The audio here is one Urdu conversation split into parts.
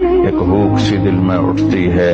ایک بھوک سی دل میں اٹھتی ہے،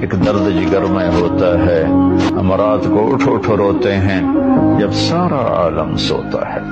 ایک درد جگر میں ہوتا ہے، ہم رات کو اٹھ اٹھ روتے ہیں جب سارا عالم سوتا ہے۔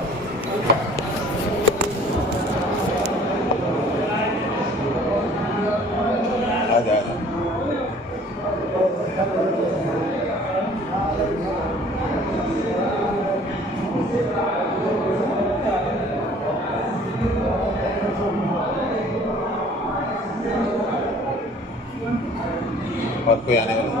اور کوئی آنے والا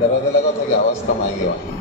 دروازہ لگا تھا کہ آواز کم آئے گی وہاں۔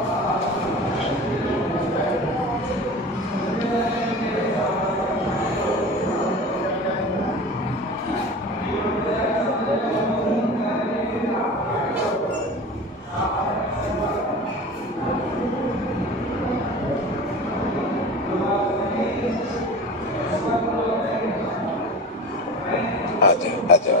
آجاؤ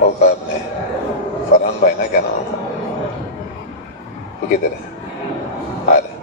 اوقات نے فرحان بھائی نا، کیا نام تھا؟ یہ کدھر ہے؟ آ رہے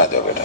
آ جاؤ بیٹا۔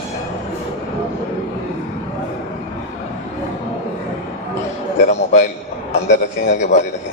تیرا موبائل اندر رکھیں گا کہ باہر ہی رکھیں؟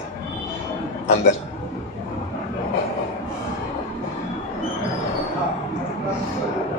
اندر۔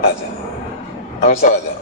آ جاؤ ہمیں سب آ جاؤ۔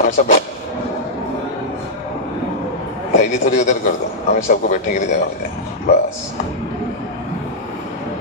ہمیں سب بیٹھ، تھیلی تھوڑی ادھر کر دو، ہمیں سب کو بیٹھنے کے لیے جگہ ہو جائے بس۔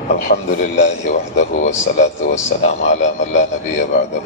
الحمدللہ وحدہ والصلاة والسلام علی من لا نبی بعدہ۔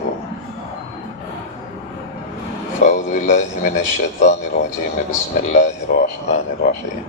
فاعوذ باللہ من الشیطان الرجیم، بسم اللہ الرحمن الرحیم۔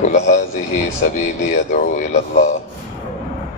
قل هذه سبیلی ادعو الی اللہ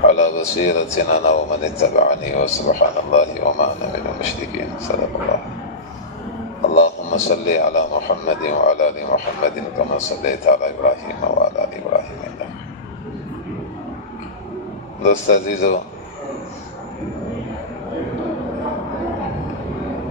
علی بصیرۃ انا ومن اتبعنی وسبحان اللہ وما انا من المشرکین۔ صدق اللہ۔ اللهم صل على محمد وعلى آل محمد كما صليت على إبراهيم وعلى آل إبراهيم إنك۔ دوست عزیزو،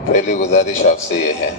پہلی گزارش آپ سے یہ ہے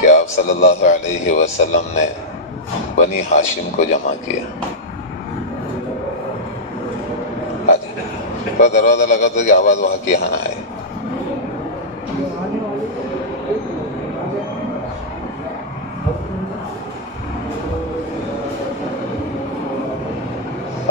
کہ آپ صلی اللہ علیہ وسلم نے بنی ہاشم کو جمع کیا۔ تو دروازہ لگا تو کہ آواز وہاں کی یہاں نہ آئے۔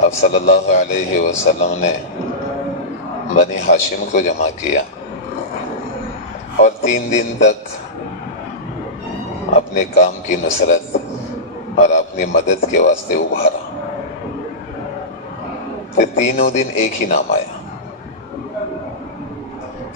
آپ صلی اللہ علیہ وسلم نے بنی ہاشم کو جمع کیا اور 3 دن تک اپنے کام کی نصرت اور اپنی مدد کے واسطے ابھارا۔ پھر 3 دن ایک ہی نام آیا۔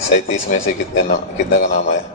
37 میں سے کتنے کا نام آیا؟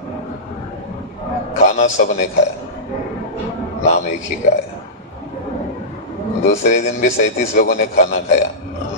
کھانا سب نے کھایا، نام ایک ہی کا آیا۔ دوسرے دن بھی 37 لوگوں نے کھانا کھایا،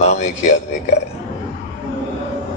نام ایک ہی آدمی کا آیا۔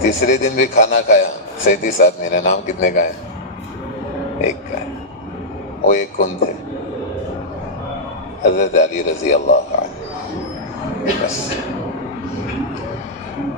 تیسرے دن بھی کھانا کھایا، 37 آدمی نے، نام کتنے کا ہے؟ ایک کا ہے۔ وہ ایک کون تھے؟ حضرت علی رضی اللہ عنہ۔ بس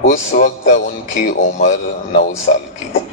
اس وقت ان کی عمر 9 سال کی تھی۔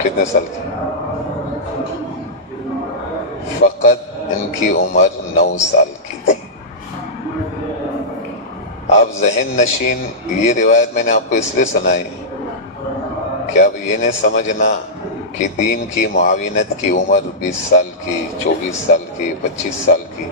کتنے سال کی؟ فقط ان کی عمر 9 سال کی تھی۔ آپ ذہن نشین، یہ روایت میں نے آپ کو اس لیے سنائی کہ آپ یہ نہیں سمجھنا کہ دین کی معاونت کی عمر 20 سال کی، 24 سال کی، 25 سال کی،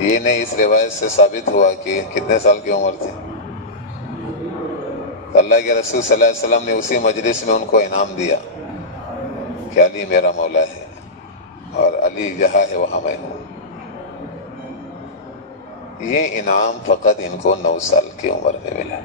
یہ نہیں اس روایت سے ثابت ہوا کہ کتنے سال کی عمر تھی. تو اللہ کے رسول صلی اللہ علیہ وسلم نے اسی مجلس میں ان کو انعام دیا کہ علی میرا مولا ہے اور علی جہاں ہے وہاں میں ہوں. یہ انعام فقط ان کو 9 سال کی عمر میں ملا.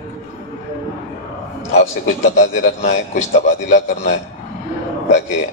آپ سے کچھ تقاضے رکھنا ہے، کچھ تبادلہ کرنا ہے، تاکہ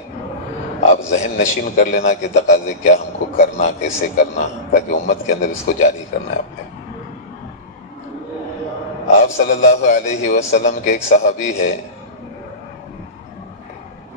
آپ ذہن نشین کر لینا کہ تقاضے کیا ہم کو کرنا، کیسے کرنا، تاکہ امت کے اندر اس کو جاری کرنا ہے اپنے. آپ صلی اللہ علیہ وسلم کے ایک صحابی ہے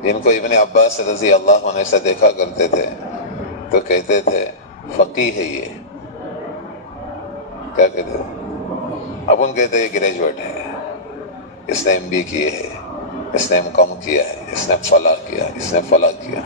جن کو ابن عباس رضی اللہ عنہ سے دیکھا کرتے تھے تو کہتے تھے فقیہ ہے یہ. کیا کہتے تھے؟ اپن کہتے ہیں گریجویٹ ہے، اس نے MBA کیے ہے، اس نے MCOM کیا ہے، اس نے فلاں کیا، اس نے فلاں کیا.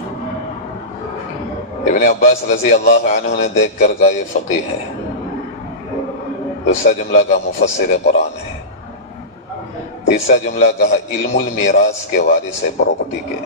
ابن عباس رضی اللہ عنہ نے دیکھ کر کہا یہ فقیہ ہے. دوسرا جملہ کہا مفسر قرآن ہے. تیسرا جملہ کہا علم المیراث کے وارث ہے، پراپرٹی کے.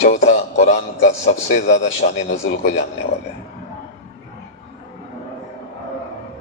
چوتھا قرآن کا سب سے زیادہ شان نزول کو جاننے والے.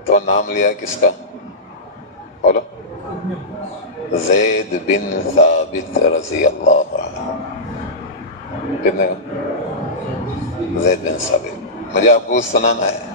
تو نام لیا کس کا؟ بولو. زید بن ثابت رضی اللہ عنہ. کتنے؟ زید بن ثابت. مجھے آپ کو سنانا ہے،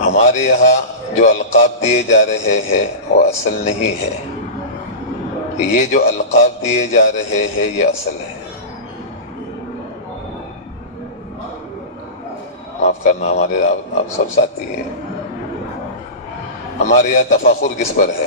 ہمارے یہاں جو القاب دیے جا رہے ہیں وہ اصل نہیں ہے. یہ جو القاب دیے جا رہے ہیں یہ اصل ہے. معاف کرنا، ہمارے آپ سب ساتھی ہیں. ہمارے یہاں تفاخر کس پر ہے؟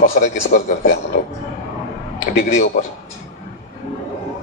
فخر کس پر کرتے ہیں ہم لوگ؟ ڈگریوں پر،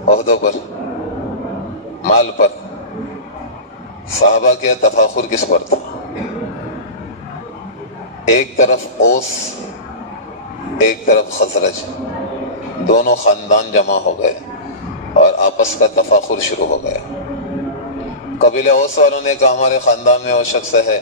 عہدوں پر، مال پر. صحابہ کے تفاخر کس پر تھا؟ ایک طرف اوس، ایک طرف خزرج، دونوں خاندان جمع ہو گئے اور آپس کا تفاخر شروع ہو گیا. قبیلہ اوس والوں نے کہا ہمارے خاندان میں وہ شخص ہے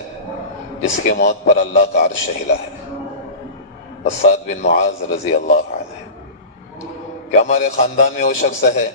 جس کی موت پر اللہ کا عرش ہلا ہے، سعد بن معاذ رضی اللہ عنہ. کہ ہمارے خاندان میں وہ شخص ہے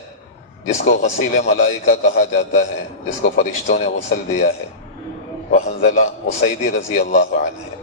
جس کو غسیل ملائکہ کہا جاتا ہے، جس کو فرشتوں نے غسل دیا ہے، وہ حنظلہ اسیدی رضی اللہ عنہ ہے.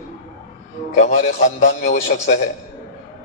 کہ ہمارے خاندان میں وہ شخص ہے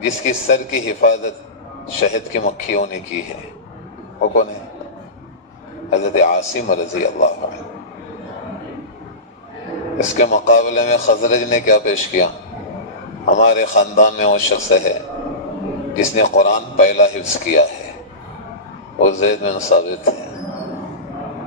جس کی سر کی حفاظت شہد کی مکھیوں نے کی ہے. وہ کون ہے؟ حضرت عاصم رضی اللہ عنہ. اس کے مقابلے میں خزرج نے کیا پیش کیا؟ ہمارے خاندان میں وہ شخص ہے جس نے قرآن پہلا حفظ کیا ہے، وہ زید بن ثابت ہے.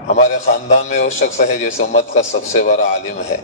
ہمارے خاندان میں وہ شخص ہے جس امت کا سب سے بڑا عالم ہے،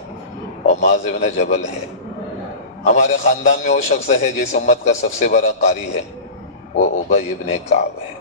وہ معاذ بن جبل ہے. ہمارے خاندان میں وہ شخص ہے جس امت کا سب سے بڑا قاری ہے، وہ ابی بن کعب ہے.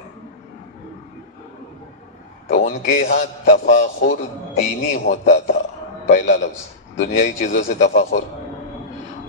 تو ان کے یہاں تفاخر دینی ہوتا تھا، پہلا لفظ دنیائی چیزوں سے تفاخر.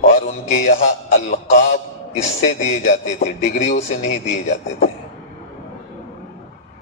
اور ان کے یہاں القاب اس سے دیے جاتے تھے، ڈگریوں سے نہیں دیے جاتے تھے.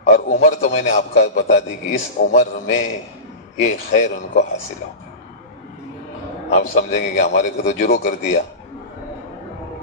اور عمر تو میں نے آپ کا بتا دی کہ اس عمر میں یہ خیر ان کو حاصل ہو. آپ سمجھیں گے کہ ہمارے کو تو جرو کر دیا.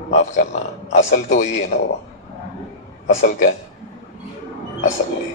معاف کرنا، اصل تو وہی ہے نا. وہ اصل کیا ہے؟ اصل وہی.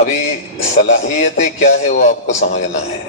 ابھی صلاحیتیں کیا ہے وہ آپ کو سمجھنا ہے.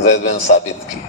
زید بن ثابت کی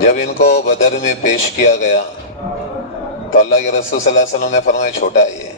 جب ان کو بدر میں پیش کیا گیا تو اللہ کے رسول صلی اللہ علیہ وسلم نے فرمایا چھوٹا ہے یہ.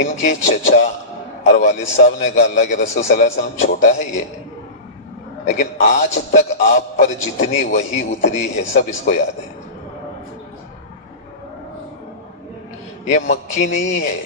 ان کے چچا اور والد صاحب نے کہا اللہ کے رسول صلی اللہ علیہ وسلم چھوٹا ہے یہ، لیکن آج تک آپ پر جتنی وحی اتری ہے سب اس کو یاد ہے. یہ مکی نہیں ہے،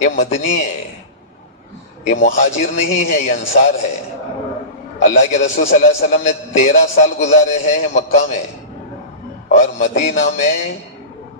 یہ مدنی ہے، یہ مہاجر نہیں ہے، یہ انصار ہے. اللہ کے رسول صلی اللہ علیہ وسلم نے 13 سال گزارے ہیں مکہ میں، اور مدینہ میں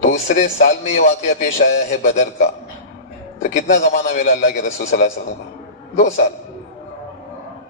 دوسرے سال میں یہ واقعہ پیش آیا ہے بدر کا. تو کتنا زمانہ ملا اللہ کے رسول صلی اللہ علیہ وسلم کا؟ 2 سال.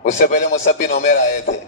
اس سے پہلے مصعب بن عمیر آئے تھے.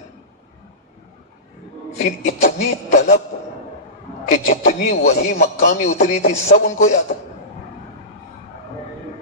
پھر اتنی طلب کہ جتنی وحی مکہ میں اتری تھی سب ان کو یاد.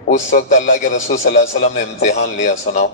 اس وقت اللہ کے رسول صلی اللہ علیہ وسلم نے امتحان لیا. سناؤ.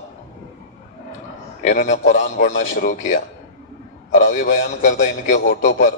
انہوں نے قرآن پڑھنا شروع کیا. راوی بیان کرتا ان کے ہونٹوں پر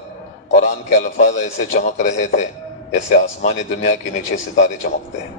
قرآن کے الفاظ ایسے چمک رہے تھے جیسے آسمانی دنیا کے نیچے ستارے چمکتے ہیں.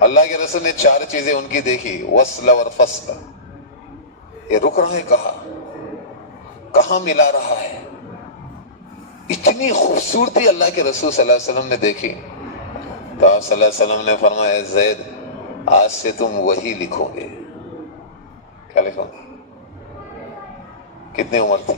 اللہ کے رسول نے 4 چیزیں ان کی دیکھی، وصل اور فصل. یہ رک رہا ہے کہاں ملا رہا ہے. اتنی خوبصورتی اللہ کے رسول صلی اللہ علیہ وسلم نے دیکھی تو آپ صلی اللہ علیہ وسلم نے فرمایا زید آج سے تم وہی لکھو گے. کیا لکھو گے؟ کتنی عمر تھی؟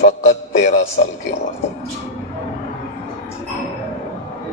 فقط 13 سال کی عمر تھی.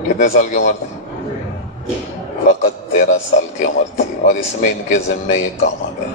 کتنے سال کی عمر تھی؟ فقط 13 سال کی عمر تھی، اور اس میں ان کے ذمے یہ کام آ گیا.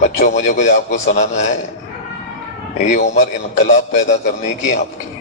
بچوں مجھے کچھ آپ کو سنانا ہے. یہ عمر انقلاب پیدا کرنے کی آپ کی.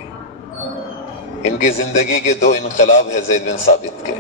ان کی زندگی کے 2 انقلاب ہے زید بن ثابت کے.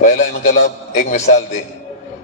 پہلا انقلاب ایک مثال دے.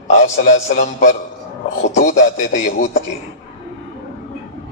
آپ صلی اللہ علیہ وسلم پر خطوط آتے تھے یہود کے،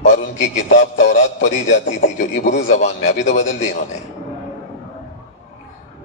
اور ان کی کتاب تورات پڑھی جاتی تھی جو عبری زبان میں، ابھی تو بدل دی انہوں نے.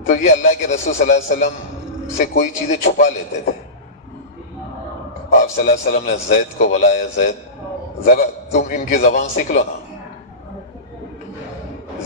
تو یہ اللہ کے رسول صلی اللہ علیہ وسلم سے کوئی چیزیں چھپا لیتے تھے. آپ صلی اللہ علیہ وسلم نے زید کو بلایا، زید ذرا تم ان کی زبان سیکھ لو نا.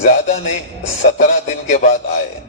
زیادہ نہیں 17 دن کے بعد آئے.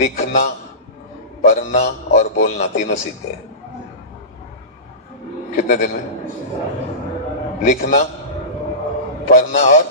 لکھنا، پڑھنا اور بولنا تینوں سیکھ گئے. کتنے دن میں؟ لکھنا، پڑھنا اور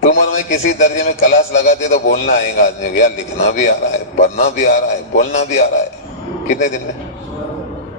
تم اور میں کسی درجے میں کلاس لگاتے تو بولنا آئے گا آدمی کو، یار لکھنا بھی آ رہا ہے، پڑھنا بھی آ رہا ہے، بولنا بھی آ رہا ہے. کتنے دن میں؟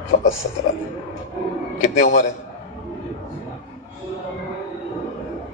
فقط 17 دن. کتنی عمر ہے؟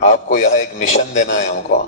آپ کو یہاں ایک مشن دینا ہے ہم کو.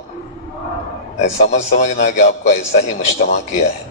سمجھنا کہ آپ کو ایسا ہی مجتمع کیا ہے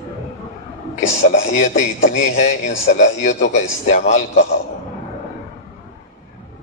کہ صلاحیتیں اتنی ہیں، ان صلاحیتوں کا استعمال کہاں ہو.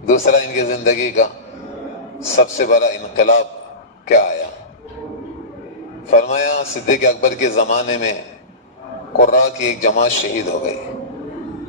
دوسرا ان کی زندگی کا سب سے بڑا انقلاب کیا آیا؟ فرمایا صدیق اکبر کے زمانے میں قراء کی ایک جماعت شہید ہو گئی.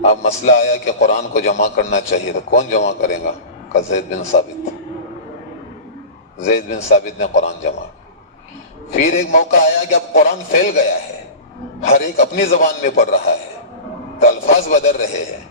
اب مسئلہ آیا کہ قرآن کو جمع کرنا چاہیے، تو کون جمع کرے گا؟ کہ زید بن ثابت. زید بن ثابت نے قرآن جمع. پھر ایک موقع آیا کہ اب قرآن پھیل گیا ہے، ہر ایک اپنی زبان میں پڑھ رہا ہے تو الفاظ بدل رہے ہیں.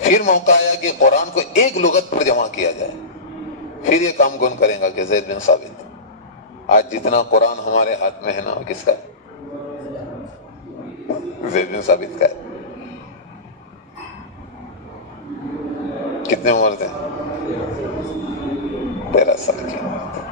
پھر موقع آیا کہ قرآن کو ایک لغت پر جمع کیا جائے. پھر یہ کام کون کرے گا؟ کہ زید بن ثابت. آج جتنا قرآن ہمارے ہاتھ میں ہے نا، وہ کس کا ہے؟ زید بن ثابت کا ہے. کتنے عمر تھے؟ 13 سال کی عمر تھے.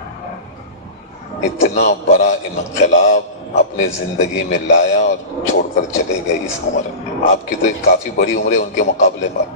اتنا بڑا انقلاب اپنی زندگی میں لایا اور چھوڑ کر چلے گئے اس عمر میں. آپ کی تو ایک کافی بڑی عمر ہے ان کے مقابلے پر.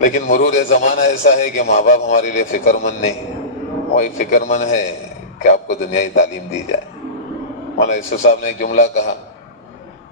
لیکن مرور زمانہ ایسا ہے کہ ماں باپ ہمارے لیے فکر مند نہیں. وہی فکر مند ہے کہ آپ کو دنیائی تعلیم دی جائے. مولانا یوسف صاحب نے ایک جملہ کہا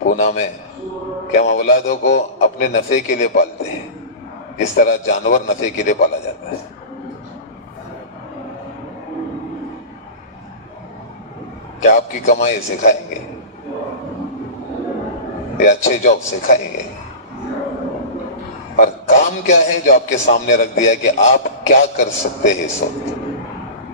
پونا میں کہ ہم اولادوں کو اپنے نفع کے لیے پالتے ہیں جس طرح جانور نفع کے لیے پالا جاتا ہے. کیا آپ کی کمائی سکھائیں گے یا اچھے جاب سکھائیں گے؟ اور کام کیا ہے جو آپ کے سامنے رکھ دیا کہ آپ کیا کر سکتے ہیں اس وقت؟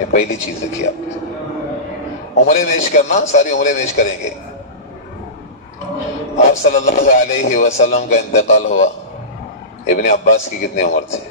یہ پہلی چیز رکھی آپ نے. عمریں میش کرنا، ساری عمریں میش کریں گے. آپ صلی اللہ علیہ وسلم کا انتقال ہوا. ابن عباس کی کتنی عمر تھی؟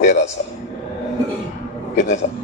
13 سال. کتنے سال؟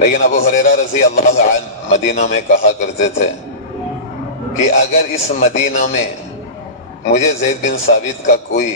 لیکن ابو ہریرہ رضی اللہ عنہ مدینہ میں کہا کرتے تھے کہ اگر اس مدینہ میں مجھے زید بن ثابت کا کوئی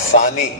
ثانی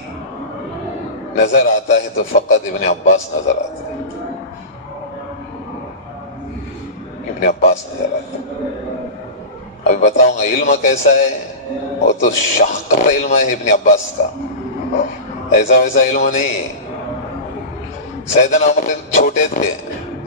نظر آتا ہے تو فقط ابن عباس نظر آتا ہے. ابن عباس نظر آتا ہے. ابھی بتاؤں گا علم کیسا ہے. وہ تو شاہکار علم ہے ابن عباس کا، ایسا ویسا علم نہیں ہے. سیدنا عمر چھوٹے تھے،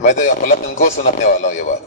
میں تو اپنا ان کو سنانے والا ہوں یہ بات.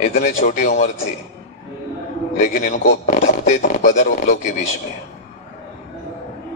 اتنی چھوٹی عمر تھی لیکن ان کو بٹھاتے تھے بدر والوں کے بیچ میں.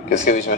کس کے بیچ میں؟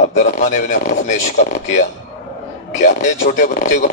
عبد الرحمن ابن عوف نے شکایت کیا کیا ہے چھوٹے بچے کو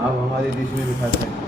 آپ ہمارے بیچ میں بٹھاتے ہیں.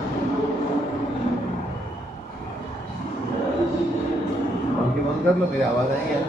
بند کر لو، میری آواز آئی ہے.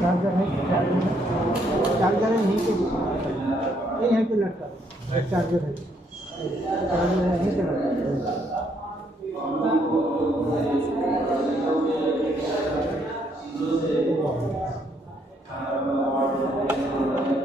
چارجر ہے نہیں ہے کہ لٹکا چارجر ہے.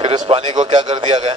پھر اس پانی کو کیا کر دیا گیا؟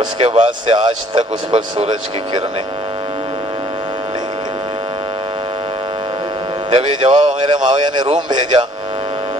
اس کے بعد سے آج تک اس پر سورج کی کرنیں نہیں گری۔ جب یہ جواب میرے معاویہ نے روم بھیجا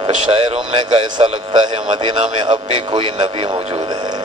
تو شاہ روم نے کہا ایسا لگتا ہے مدینہ میں اب بھی کوئی نبی موجود ہے۔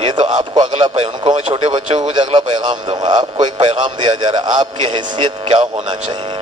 یہ تو آپ کو اگلا ان کو میں چھوٹے بچوں کو کچھ اگلا پیغام دوں گا، آپ کو ایک پیغام دیا جا رہا ہے، آپ کی حیثیت کیا ہونا چاہیے۔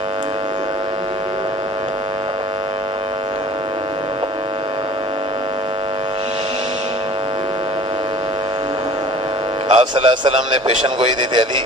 آپ صلی اللہ علیہ وسلم نے پیشن گوئی دی تھی، علی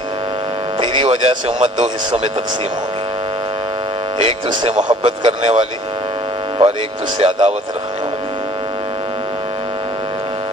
تیری وجہ سے امت دو حصوں میں تقسیم ہوگی، ایک تجھ سے محبت کرنے والی اور ایک تجھ سے عداوت رکھنے والی۔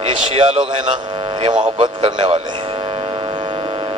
یہ شیعہ لوگ ہیں نا، یہ محبت کرنے والے ہیں،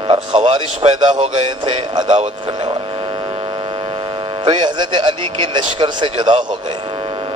اور خوارج پیدا ہو گئے تھے عداوت کرنے والے۔ تو یہ حضرت علی کے لشکر سے جدا ہو گئے،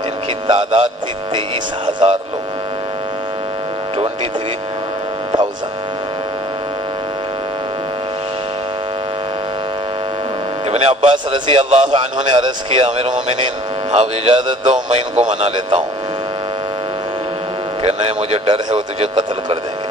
جن کی تعداد تھی 23,000 لوگ، 23,000۔ ابن عباس رضی اللہ عنہ نے عرض کیا، امیر المومنین آپ اجازت دو میں ان کو منا لیتا ہوں کہ نہیں، مجھے ڈر ہے وہ تجھے قتل کر دیں گے،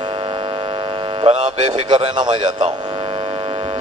پر آپ بے فکر رہنا میں جاتا ہوں۔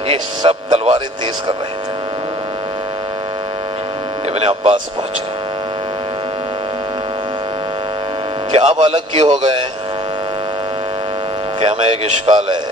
یہ سب تلواریں تیز کر رہے تھے۔ ابن عباس پہنچے کہ آپ الگ کیوں ہو گئے کہ ہمیں ایک اشکال ہے۔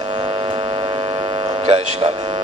کیا اشکال ہے؟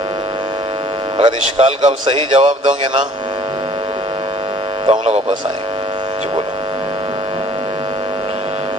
اگر اشکال کا صحیح جواب دو گے نا تو ہم لوگ واپس آئیں گے۔ جی بولو۔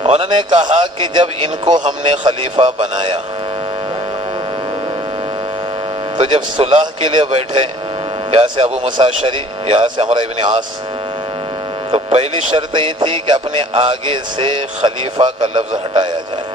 انہوں نے کہا کہ جب ان کو ہم نے خلیفہ بنایا تو جب صلح کے لیے بیٹھے، یہاں سے ابو موسیٰ اشعری، یہاں سے عمرو ابن عاص، تو پہلی شرط یہ تھی کہ اپنے آگے سے خلیفہ کا لفظ ہٹایا جائے۔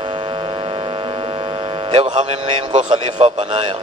جب ہم نے ان کو خلیفہ بنایا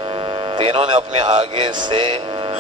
تو انہوں نے اپنے آگے سے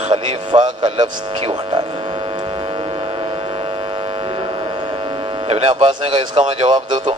خلیفہ کا لفظ کیوں ہٹایا؟ ابن عباس نے کہا اس کا میں جواب دوں تو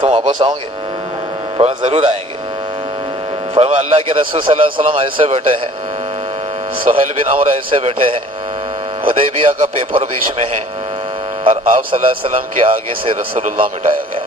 تم واپس آؤ گے؟ فرمایا ضرور آئیں گے۔ فرمایا اللہ کے رسول صلی اللہ علیہ وسلم ایسے بیٹھے ہیں، سہیل بن عمرو ایسے بیٹھے ہیں، حدیبیہ کا پیپر بیچ میں ہے، اور آپ صلی اللہ علیہ وسلم کے آگے سے رسول اللہ مٹایا گیا۔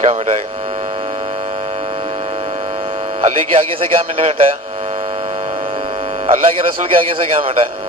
کیا مٹایا گیا؟ علی کے آگے سے کیا میں نے مٹایا؟ اللہ کے رسول کے آگے سے کیا مٹایا؟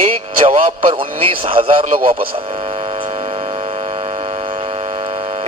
ایک جواب پر 19,000 لوگ واپس آ گئے۔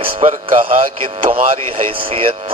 اس پر کہا کہ تمہاری حیثیت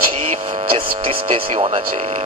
چیف جسٹس جیسی ہونا چاہیے،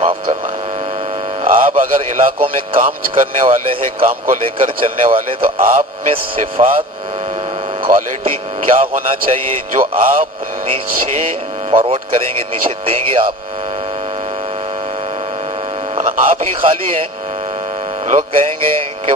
معاف کرنا۔ آپ اگر علاقوں میں کام کرنے والے ہیں، کام کو لے کر چلنے والے، تو آپ میں صفات، کوالٹی کیا ہونا چاہیے جو آپ نیچے فارورڈ کریں گے، نیچے دیں گے۔ آپ ہی خالی ہیں، لوگ کہیں گے کہ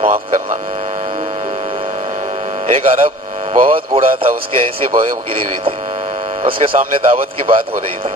معاف کرنا۔ ایک عرب بہت بوڑھا تھا، اس کی ایسی بوئیں گری ہوئی تھی، اس کے سامنے دعوت کی بات ہو رہی تھی،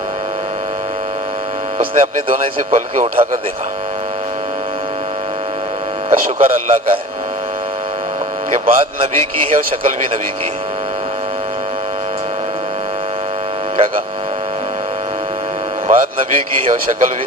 اس نے اپنی دونوں ایسی پلکیں اٹھا کر دیکھا، اور شکر اللہ کا ہے کہ بات نبی کی ہے اور شکل بھی نبی کی ہے۔ کیا کہا؟ بات نبی کی ہے اور شکل بھی۔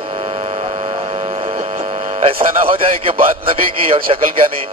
ایسا نہ ہو جائے کہ بات نبی کی ہے اور شکل کیا نہیں،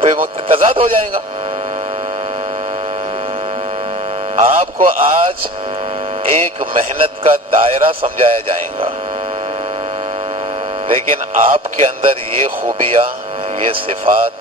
تو تضاد ہو جائے گا۔ آپ کو آج ایک محنت کا دائرہ سمجھایا جائے گا، لیکن آپ کے اندر یہ خوبیاں، یہ صفات،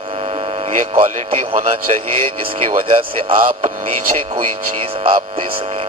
یہ کوالٹی ہونا چاہیے جس کی وجہ سے آپ نیچے کوئی چیز آپ دے سکیں گے۔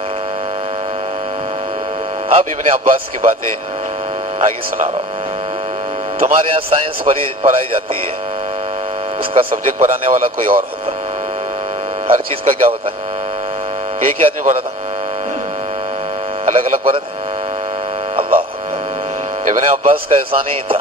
اب ابن عباس کی باتیں آگے سنا رہا ہوں۔ تمہارے یہاں سائنس پڑھائی جاتی ہے، اس کا سبجیکٹ پڑھانے والا کوئی اور ہوتا، ہر چیز کا کیا ہوتا ہے؟ ایک ہی آدمی پڑھا تھا، الگ الگ پڑھا تھا۔ اللہ اکبر۔ ابن عباس کا ایسا نہیں تھا،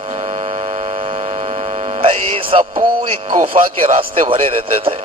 ایسا پوری کوفہ کے راستے بھرے رہتے تھے،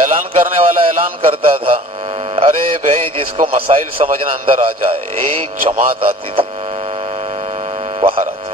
اعلان کرنے والا اعلان کرتا تھا، ارے بھائی جس کو مسائل سمجھنا اندر آ جائے، ایک جماعت آتی تھی باہر آتی تھی۔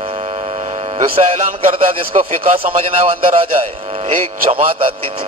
دوسرا اعلان کرتا جس کو فقہ سمجھنا ہے وہ اندر آ جائے، ایک جماعت آتی تھی۔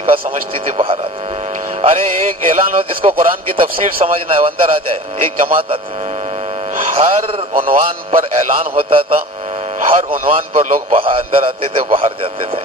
حقیقت سمجھتی تھی باہر آتی. ارے ایک اعلان ہو جس کو قرآن کی تفسیر سمجھنا ہے وہ اندر آ جائے. ایک جماعت آتی, ہر عنوان پر اعلان ہوتا تھا, ہر عنوان پر لوگ باہر اندر آتے تھے, باہر جاتے تھے.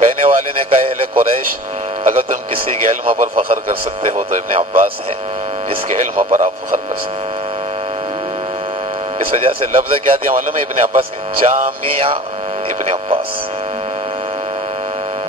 کہنے والے نے کہا اہل قریش اگر تم کسی کے علم پر فخر کر سکتے ہو تو ابن عباس ہے جس کے علم پر آپ فخر کر سکتے ہیں. اس وجہ سے لفظ کیا دیا معلوم ہے ابن عباس کے, جامعہ ابن عباس.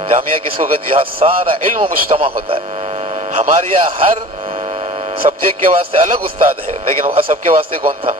جامعہ کس کو کہتے ہیں؟ جہاں سارا علم مجتمع ہوتا ہے. ہمارے یہاں ہر سبجیکٹ کے واسطے الگ استاد ہے, لیکن وہاں سب کے واسطے کون تھا؟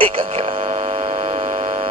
ایک اکیلا.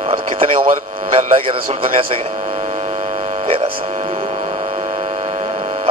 اور کتنی عمر میں اللہ کے رسول دنیا سے گئے؟ 13 سال.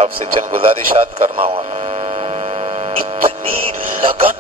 آپ سے چند گزارشات کرنا والا, اتنی لگن.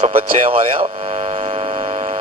سب بچے ہیں ہمارے یہاں,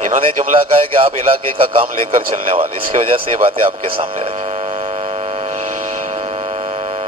انہوں نے جملہ کہا ہے کہ آپ علاقے کا کام لے کر چلنے والے, اس کی وجہ سے یہ باتیں آپ کے سامنے رکھی.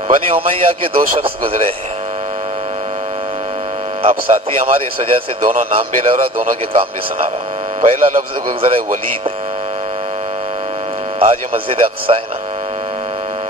بنی امیہ کے 2 شخص گزرے ہیں, آپ ساتھی ہمارے, اس وجہ سے دونوں نام بھی لے رہا, دونوں کے کام بھی سنا رہا. پہلا لفظ گزرا ہے ولید. آج یہ مسجد اقصی ہے نا,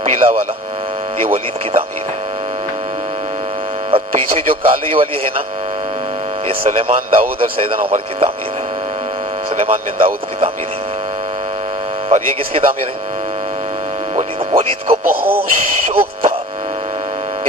پیلا والا, یہ ولید کی تعمیر ہے. اور پیچھے جو کالی والی ہے نا, یہ سلیمان داؤد اور سیدنا عمر کی تعمیر ہے. سلیمان بن داؤد کی تعمیر ہے. اور یہ کس کی تعمیر ہے؟ ولید. ولید کو بہت شوق تھا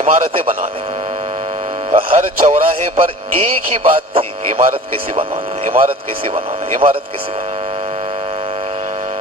عمارتیں بنانے کا. ہر چوراہے پر ایک ہی بات تھی کہ عمارت کیسی بنوانا, عمارت کیسی بنوانا, عمارت کیسی بنوانا.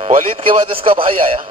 ولید کے بعد اس کا بھائی آیا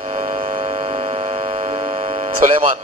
سلیمان.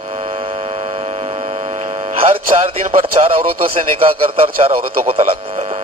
ہر 4 دن پر 4 عورتوں سے نکاح کرتا اور 4 عورتوں کو طلاق دیتا تھا.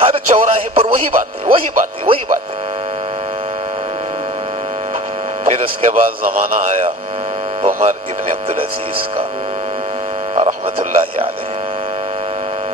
ہر چوراہے پر وہی باتیں, وہی باتیں, وہی باتیں. پھر اس کے بعد زمانہ آیا عمر ابن عبدالعزیز کا رحمت اللہ علیہ.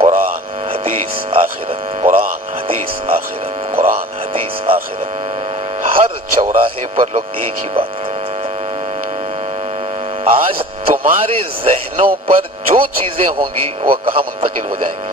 قرآن حدیث آخرت, قرآن حدیث آخرت, قرآن حدیث آخرت. ہر چوراہے پر لوگ ایک ہی بات کرتے تھے. آج تمہارے ذہنوں پر جو چیزیں ہوں گی وہ کہاں منتقل ہو جائیں گی؟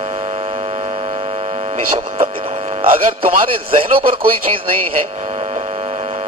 نیچے منتقل ہو جائیں. اگر تمہارے ذہنوں پر کوئی چیز نہیں ہے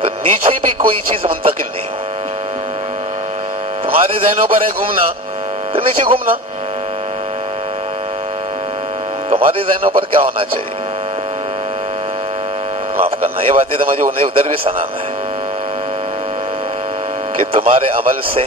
تو نیچے بھی کوئی چیز منتقل نہیں ہو. تمہارے ذہنوں پر ہے گھومنا تو نیچے گھومنا. تمہارے ذہنوں پر کیا ہونا چاہیے؟ معاف کرنا, یہ باتیں تو مجھے انہیں ادھر بھی سنانا ہے کہ تمہارے عمل سے,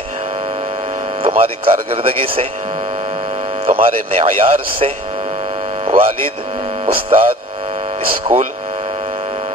تمہاری کارکردگی سے, تمہارے معیار سے والد, استاد, اسکول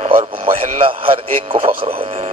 اور محلہ ہر ایک کو فخر ہو جائے.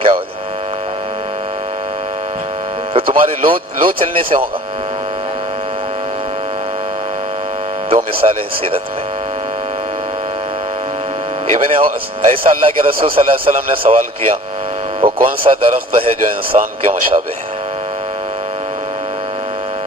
کیا ہو جائے؟ تو تمہارے لو چلنے سے ہوگا. 2 مثالیں سیرت میں. ایسا اللہ کے رسول صلی اللہ علیہ وسلم نے سوال کیا, وہ کون سا درخت ہے جو انسان کے مشابہ ہے؟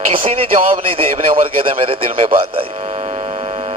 کسی نے جواب نہیں دیا. ابن عمر کہتے ہیں میرے دل میں بات آئی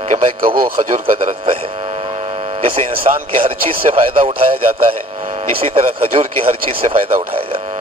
کہ میں کہوں کھجور کا درخت ہے. جیسے انسان کی ہر چیز سے فائدہ اٹھایا جاتا ہے, اسی طرح کھجور کی ہر چیز سے فائدہ اٹھایا جاتا ہے.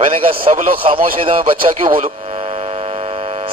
میں نے کہا سب لوگ خاموش ہیں تو میں بچہ کیوں بولوں؟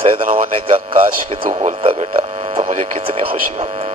سیدنا عمر نے کہا کاش کہ تو بولتا بیٹا تو مجھے کتنی خوشی ہوتی.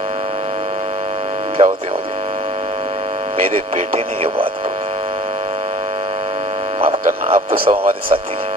کیا ہوتی ہے مجھے؟ میرے بیٹے نے یہ بات بولی. معاف کرنا, آپ تو سب ہمارے ساتھی ہیں.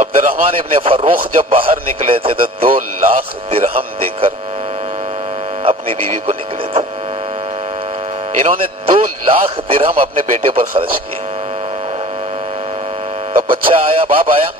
عبد الرحمن ابن فروخ جب باہر نکلے تھے تو 2 لاکھ درہم دے کر اپنی بیوی کو نکلے تھے. انہوں نے 2 لاکھ درہم اپنے بیٹے پر خرچ کیے. تب بچہ آیا, باپ آیا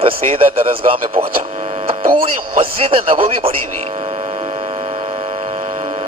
تو سیدھا درسگاہ میں پہنچا. پوری مسجد نبوی بڑی ہوئی.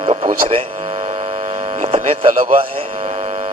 تو پوچھ رہے ہیں اتنے طلبہ ہیں,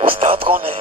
استاد کون ہے؟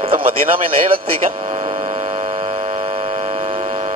کہ تم مدینہ میں نہیں لگتی کیا؟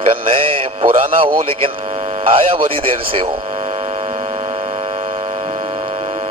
کہ نہیں, پرانا ہو لیکن آیا بڑی دیر سے ہو.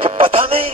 کہ پتہ نہیں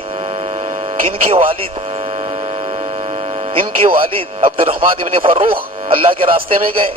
کہ ان کے والد عبد الرحمن ابن فروخ اللہ کے راستے میں گئے.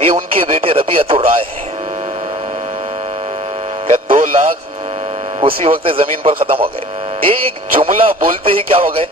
یہ ان کے بیٹے ربیعۃ الرائے ہیں. کہ 2 لاکھ اسی وقت زمین پر ختم ہو گئے. ایک جملہ بولتے ہی کیا ہو گئے؟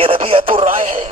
یہ ربیعۃ الرائے ہے،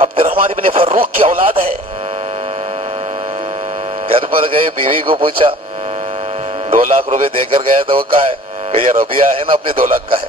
عبد الرحمن ابن فروخ کی اولاد ہے. گھر پر گئے، بیوی کو پوچھا، 2 لاکھ روپے دے کر گیا تو وہ کہا ہے کہ یہ ربیعہ ہے نا، اپنے 2 لاکھ کا ہے.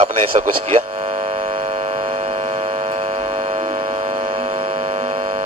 آپ نے ایسا کچھ کیا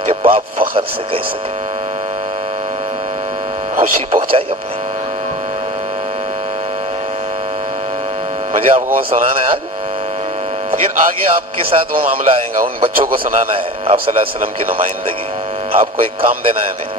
کہ باپ فخر سے کہہ سکے، خوشی پہنچائی اپنے. مجھے آپ کو سنانا ہے آج، پھر آگے آپ کے ساتھ وہ معاملہ آئے گا، ان بچوں کو سنانا ہے آپ صلی اللہ علیہ وسلم کی نمائندگی. آپ کو ایک کام دینا ہے ہمیں.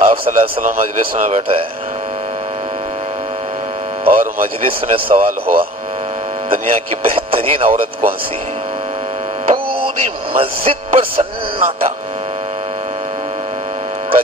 آپ صلی اللہ علیہ وسلم مجلس میں بیٹھے ہیں اور مجلس میں سوال ہوا دنیا کی بہترین عورت کون سی ہے؟ پوری مسجد پر سناٹا.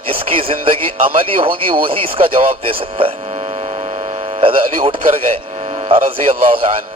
جس کی زندگی عملی ہوگی وہی اس کا جواب دے سکتا ہے. حضرت علی اٹھ کر گئے رضی اللہ عنہ،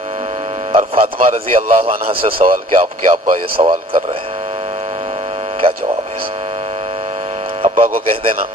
اور فاطمہ رضی اللہ عنہ سے سوال کیا، آپ کے ابا یہ سوال کر رہے ہیں، کیا جواب ہے اس کا؟ ابا کو کہہ دینا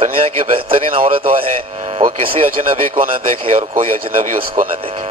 دنیا کی بہترین عورت وہ ہے وہ کسی اجنبی کو نہ دیکھے اور کوئی اجنبی اس کو نہ دیکھے.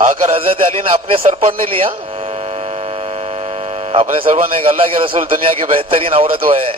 آ کر حضرت علی نے اپنے سر پر نہیں لیا، اپنے سر پر نہیں، اللہ کے رسول دنیا کی بہترین عورت وہ ہے.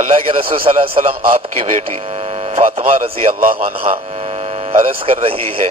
اللہ کے رسول صلی اللہ علیہ وسلم آپ کی بیٹی فاطمہ رضی اللہ عنہا عرض کر رہی ہے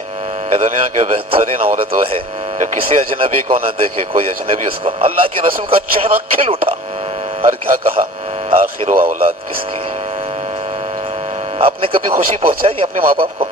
کہ دنیا کی بہترین عورت وہ ہے جو کسی اجنبی کو نہ دیکھے، کوئی اجنبی اس کو. اللہ کے رسول کا چہرہ کھل اٹھا اور کیا کہا، آخر وہ اولاد کس کی ہے؟ آپ نے کبھی خوشی پہنچائی اپنے ماں باپ کو؟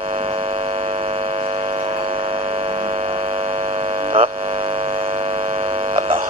ہاں؟ اللہ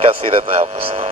کیا سیرت میں آپ کو سنا.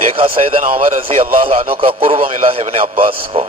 دیکھا سیدنا عمر رضی اللہ عنہ کا قرب ملا ہے ابن عباس کو،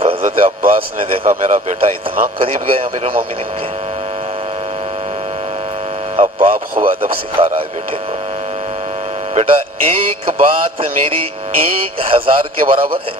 تو حضرت عباس نے دیکھا میرا بیٹا اتنا قریب گیا امیر المومنین کے. اب باپ خوب ادب سکھا رہا ہے بیٹے کو، بیٹا ایک بات میری 1000 کے برابر ہے.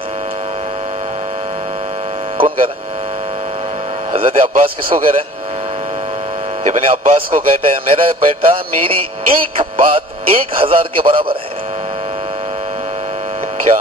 کون کہہ رہا ہے؟ حضرت عباس کس کو کہہ رہے ہیں؟ ابن عباس کو کہتے ہیں میرا بیٹا میری ایک بات 1000 کے برابر ہے. کیا؟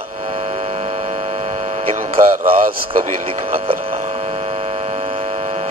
ان کا راز کبھی لکھ نہ کرنا.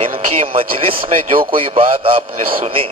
ان کی مجلس میں جو کوئی بات آپ نے سنی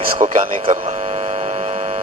اس کو کیا نہیں کرنا،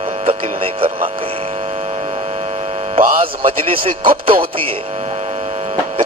منتقل نہیں کرنا کہیں. بعض مجلس گپت ہوتی ہے،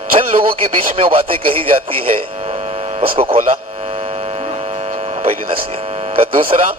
چند لوگوں کے بیچ میں وہ باتیں کہی جاتی ہے، اس کو کھولا، پہلی نصیحت. دوسرا،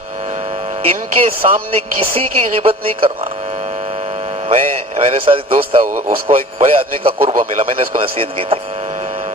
ان کے سامنے کسی کی غیبت نہیں کرنا. میرے ساتھ ایک دوست تھا، اس کو ایک بڑے آدمی کا قربہ ملا، میں نے اس کو نصیحت کی تھی،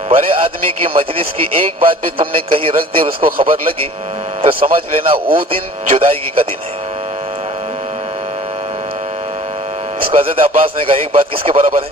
بڑے آدمی کی مجلس کی ایک بات بھی تم نے کہیں رکھ دی اور اس کو خبر لگی تو سمجھ لینا وہ دن جدائیگی کا دن ہے. اس کو حضرت عباس نے کہا ایک بات کس کے برابر ہے؟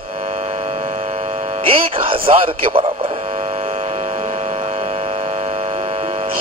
1000 کے برابر ہے.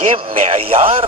یہ معیار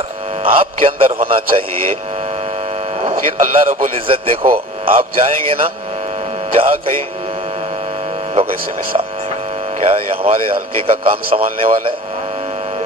آپ کے اندر ہونا چاہیے. پھر اللہ رب العزت دیکھو آپ جائیں گے نا جہاں کہیں لوگ ایسے مثال دیں کیا یہ ہمارے حلقے کا کام سنبھالنے والا ہے،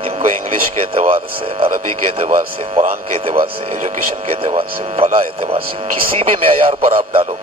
ان کو انگلش کے اعتبار سے، عربی کے اعتبار سے، قرآن کے اعتبار سے، ایجوکیشن کے اعتبار سے، فلاح اعتبار سے، کسی بھی معیار پر آپ ڈالو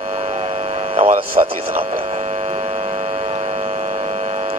ہمارا ساتھی اتنا پیارا ہے.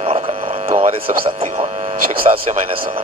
معاف کرنا تو ہمارے سب ساتھی ہوں. شیخ صاحب سے میں نے سنا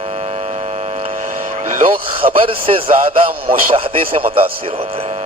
لوگ خبر سے زیادہ مشاہدے سے متاثر ہوتے ہیں.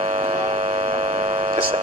کس سے؟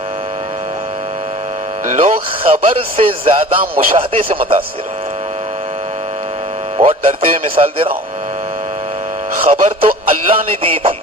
لوگ خبر سے زیادہ مشاہدے سے متاثر ہوتے ہیں. بہت ڈرتے ہوئے مثال دے رہا ہوں. خبر تو اللہ نے دی تھی،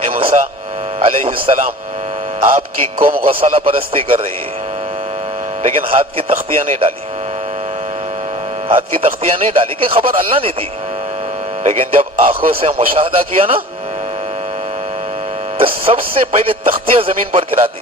اے موسیٰ علیہ السلام آپ کی قوم غسالہ پرستی کر رہی ہے، لیکن ہاتھ کی تختیاں نہیں ڈالی، ہاتھ کی تختیاں نہیں ڈالی کہ خبر اللہ نے دی. لیکن جب آنکھوں سے مشاہدہ کیا نا تو سب سے پہلے تختیاں زمین پر گرا دی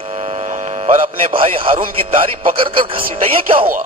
اور اپنے بھائی ہارون کی داڑھی پکڑ کر گھسیٹا. یہ کیا ہوا؟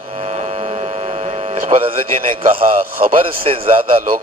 اس پر حضرت جی نے کہا خبر سے زیادہ لوگ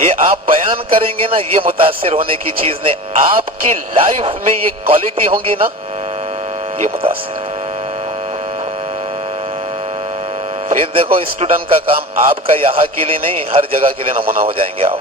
یہ آپ بیان کریں گے نا، یہ متاثر ہونے کی چیز نے آپ کی لائف میں یہ کوالٹی ہوں گی نا، یہ متاثر. پھر دیکھو اسٹوڈنٹ کا کام آپ کا یہاں کے لیے نہیں، ہر جگہ کے لیے نمونہ ہو جائیں گے آپ.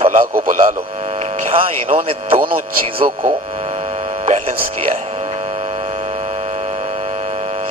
فلاں کو بلا لو. کیا انہوں نے دونوں چیزوں کو بیلنس کیا ہے.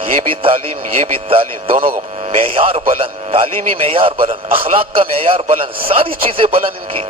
یہ بھی تعلیم، یہ بھی تعلیم، دونوں کو معیار بلند، تعلیمی معیار بلند، اخلاق کا معیار بلند، ساری چیزیں بلند ان کی.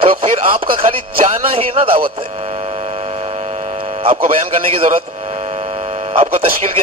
تو پھر آپ کا خالی جانا ہی نہ دعوت ہے. آپ کو بیان کرنے کی ضرورت، آپ کو تشکیل کی.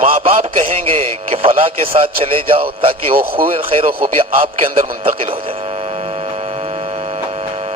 ماں باپ کہیں گے کہ فلاں کے ساتھ چلے جاؤ تاکہ وہ خیر و خوبیاں آپ کے اندر منتقل ہو جائے.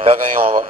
کیا کہیں ماں باپ؟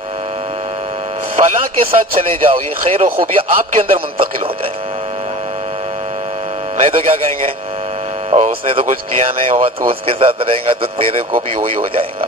فلاں کے ساتھ چلے جاؤ، یہ خیر و خوبیاں آپ کے اندر منتقل ہو جائیں. نہیں تو کیا کہیں گے؟ اور اس نے تو کچھ کیا نہیں ہوا، تو اس کے ساتھ رہیں گا تو تیرے کو بھی وہی ہو جائے گا.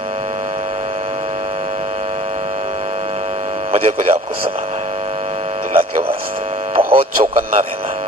مجھے کچھ آپ کو سنانا ہے اللہ کے واسطے، بہت چوکنا رہنا ہے.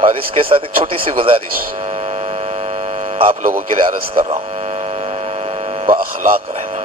اور اس کے ساتھ ایک چھوٹی سی گزارش آپ لوگوں کے لیے عرض کر رہا ہوں، با اخلاق رہنا،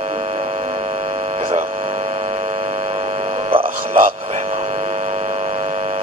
با اخلاق رہنا.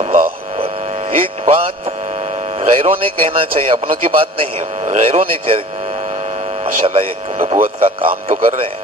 اللہ اکبر. یہ بات غیروں نے کہنا چاہیے، اپنوں کی بات نہیں. غیروں نے ماشاءاللہ ایک نبوت کا کام تو کر رہے ہیں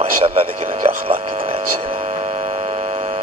ماشاءاللہ، لیکن ان کے اخلاق کتنے اچھے ہیں،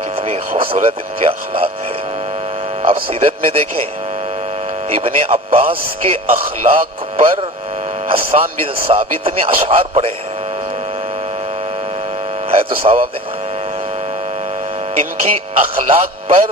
کتنی خوبصورت ان کے اخلاق ہے. آپ سیرت میں دیکھیں، ابن عباس کے اخلاق پر حسان بن ثابت نے اشعار پڑھے ہیں. ہے تو صحابہ دیکھا. ان کی اخلاق پر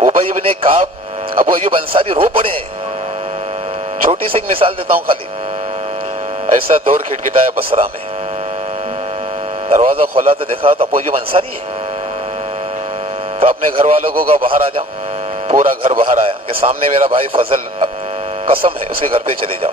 ابی بن کعب، ابو ایوب انصاری رو پڑے ہیں. چھوٹی سی ایک مثال دیتا ہوں خالی. ایسا دور کھٹکھٹایا بصرہ میں، دروازہ کھولا تو دیکھا تو ابو ایوب انصاری ہے. تو اپنے گھر والوں کو کہا باہر آ جاؤ. پورا گھر باہر آیا کہ سامنے میرا بھائی فضل قسم ہے، اس کے گھر پہ چلے جاؤ.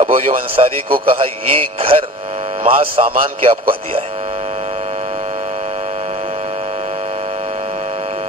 ابو ایوب انصاری کو کہا یہ گھر ماں سامان کے آپ کو ہدیہ ہے.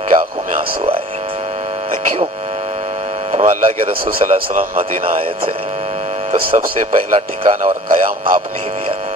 کیا آنکھوں میں آنسو آئے. کیوں؟ تو اللہ کے رسول صلی اللہ علیہ وسلم مدینہ آئے تھے تو سب سے پہلا ٹھکانہ اور قیام آپ نے ہی دیا تھا.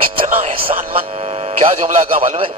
کتنا احسان مند. کیا جملہ کہا معلوم ہے؟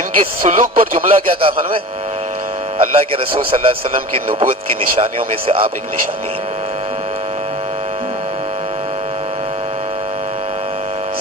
ان کی سلوک پر جملہ کیا کہا معلوم ہے؟ اللہ کے رسول صلی اللہ علیہ وسلم کی نبوت کی نشانیوں میں سے آپ ایک نشانی ہے.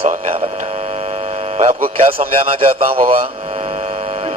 سمجھ میں آ رہا بیٹا؟ میں آپ کو کیا سمجھانا چاہتا ہوں بابا؟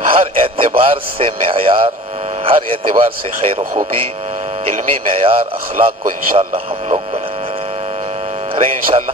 ہر اعتبار سے معیار، ہر اعتبار سے خیر و خوبی، علمی معیار، اخلاق کو انشاءاللہ ہم لوگ بلند کریں گے انشاءاللہ.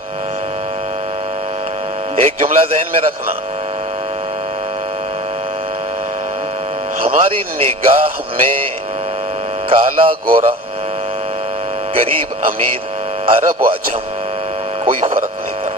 ایک جملہ ذہن میں رکھنا، ہماری نگاہ میں کالا گورا، غریب امیر، عرب و عجم کوئی فرق نہیں کرتا.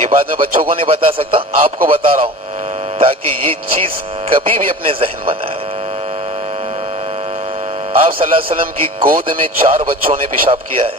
یہ بات میں بچوں کو نہیں بتا سکتا، آپ کو بتا رہا ہوں تاکہ یہ چیز کبھی بھی اپنے ذہن میں نہ آئے. آپ صلی اللہ علیہ وسلم کی گود میں 4 بچوں نے پیشاب کیا ہے.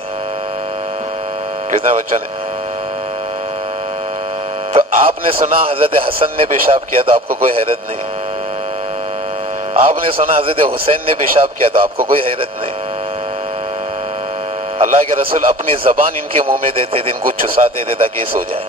کتنے بچوں نے؟ تو آپ نے سنا حضرت حسن نے پیشاب کیا تو آپ کو کوئی حیرت نہیں. آپ نے سنا حضرت حسین نے پیشاب کیا تو آپ کو کوئی حیرت نہیں. اللہ کے رسول اپنی زبان ان کے منہ میں دیتے تھے، ان کو چساتے تھے تاکہ یہ سو جائے.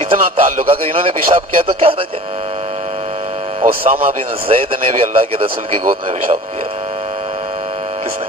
اتنا تعلق. اگر انہوں نے پیشاب کیا تو کیا حرج ہے؟ اسامہ بن زید نے بھی اللہ کے رسول کی گود میں پیشاب کیا. کس نے؟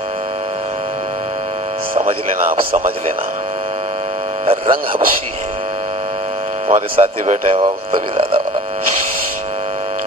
سمجھ لینا، آپ سمجھ لینا. رنگ حبشی ہے. ہمارے ساتھی بیٹھے ہیں، وقت بھی زیادہ ہو رہا.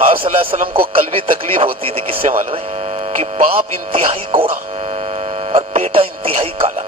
آپ صلی اللہ علیہ وسلم کو قلبی تکلیف ہوتی تھی. کس سے معلوم ہے؟ کہ باپ انتہائی گورا اور بیٹا انتہائی کالا.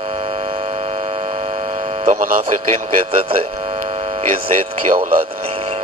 تو منافقین کہتے تھے یہ زید کی اولاد نہیں ہے.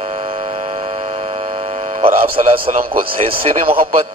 اور آپ صلی اللہ علیہ وسلم کو زید سے بھی محبت،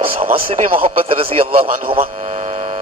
اسامہ سے بھی محبت رضی اللہ عنہما،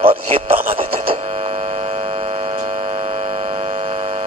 اور یہ تانا دیتے تھے.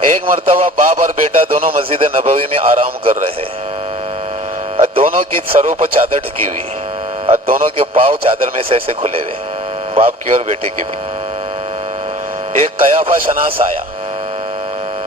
ایک مرتبہ باپ اور بیٹا دونوں مسجد نبوی میں آرام کر رہے ہیں، اور دونوں کی سروں پر چادر ڈھکی ہوئی ہے، اور دونوں کے پاؤں چادر میں سے ایسے کھلے ہوئے، باپ کی اور بیٹے کی بھی. ایک قیافہ شناس آیا.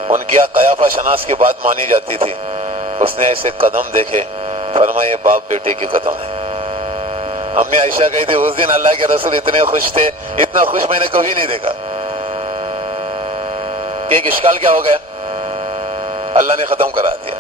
ان کی قیافہ شناس کی بات مانی جاتی تھی. اس نے ایسے قدم دیکھے، فرمایا یہ باپ بیٹے کے قدم ہے. امی عائشہ کہی تھی اس دن اللہ کے رسول اتنے خوش تھے، اتنا خوش میں نے کبھی نہیں دیکھا. ایک اشکال کیا ہو گیا؟ اللہ نے ختم کرا دیا.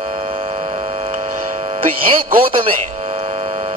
تو یہ گود میں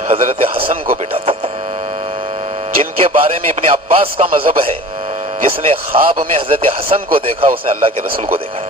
حضرت حسن کو بٹھاتے تھے، جن کے بارے میں ابن عباس کا مذہب ہے جس نے خواب میں حضرت حسن کو دیکھا اس نے اللہ کے رسول کو دیکھا ہے،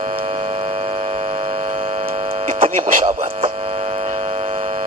اتنی مشابہت تھی۔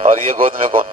اور یہ گود میں کون؟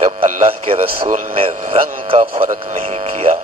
جب اللہ کے رسول نے رنگ کا فرق نہیں کیا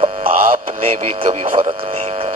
تو آپ نے بھی کبھی فرق نہیں کرنا،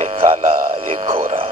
یہ کالا، یہ گھورا،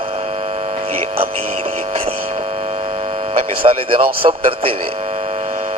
یہ امیر، یہ غریب، میں مثالیں دے رہا ہوں سب ڈرتے ہوئے،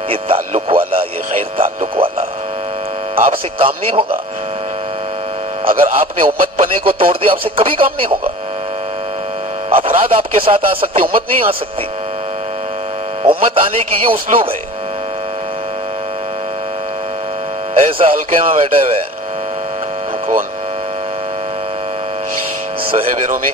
یہ تعلق والا، یہ غیر تعلق والا، آپ سے کام نہیں ہوگا۔ اگر آپ نے امت پنے کو توڑ دیا آپ سے کبھی کام نہیں ہوگا۔ افراد آپ کے ساتھ آ سکتے، امت نہیں آ سکتی۔ امت آنے کی یہ اسلوب ہے۔ ایسا ہلکے میں بیٹھے ہوئے کون؟ صہیب رومی،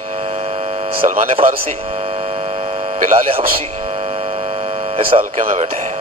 سلمان فارسی، بلال حبشی، ایسا ہلکے میں بیٹھے ہیں۔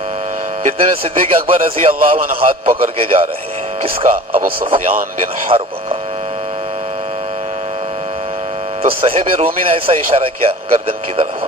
اتنے میں صدیق اکبر رضی اللہ عنہ ہاتھ پکڑ کے جا رہے ہیں، کس کا؟ ابو سفیان بن حرب کا۔ تو صہیب رومی نے ایسا اشارہ کیا گردن کی طرف،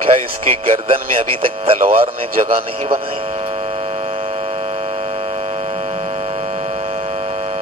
کیا اس کی گردن میں ابھی تک تلوار نے جگہ نہیں بنائی؟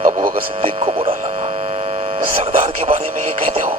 ابو بکر صدیق کو برا لگا، سردار کے بارے میں یہ کہتے ہو؟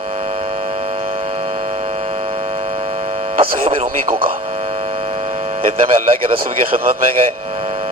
صہیب رومی کو کہا۔ اتنے میں اللہ کے رسول کی خدمت میں گئے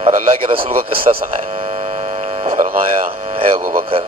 اور اللہ کے رسول کو قصہ سنایا۔ فرمایا اے ابو بکر،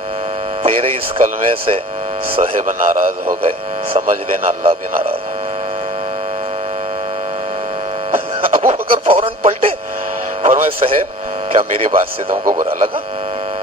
تیرے اس کلمے سے صہیب ناراض ہو گئے، سمجھ لینا اللہ بھی ناراض ہو۔ ابو بکر فوراً پلٹے، فرمایا صہیب کیا میری بات سے تم کو برا لگا؟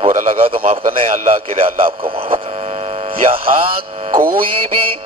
برا لگا تو معاف کرنا ہے، اللہ کے لیے اللہ آپ کو معاف کر۔ یہاں کوئی بھی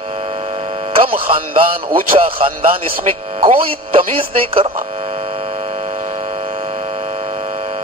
کم خاندان، اونچا خاندان، اس میں کوئی تمیز نہیں کرنا۔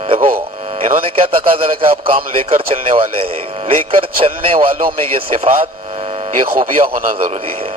دیکھو انہوں نے کیا تقاضا رکھا؟ آپ کام لے کر چلنے والے ہیں، لے کر چلنے والوں میں یہ صفات، یہ خوبیاں ہونا ضروری ہے،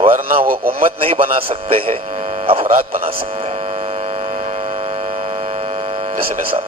ورنہ وہ امت نہیں بنا سکتے ہیں، افراد بنا سکتے ہیں۔ جیسے مثال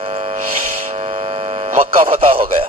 مکہ فتح ہو گیا،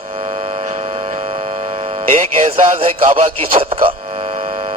ایک اعزاز ہے کعبہ کی چھت کا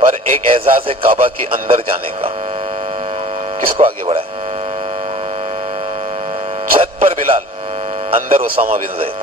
اور ایک اعزاز ہے کعبہ کے اندر جانے کا، کس کو آگے بڑھائے؟ چھت پر بلال، اندر اسامہ بن زید۔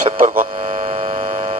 چھت پر کون؟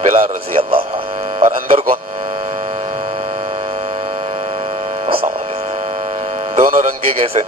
بلال رضی اللہ عنہ، اور اندر کون؟ اسامہ بن زید۔ دونوں رنگ کے کیسے؟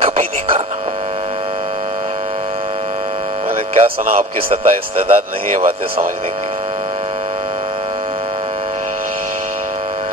کبھی نہیں کرنا۔ میں نے کیا سنا، آپ کی سطح استعداد نہیں ہے باتیں سمجھنے کی۔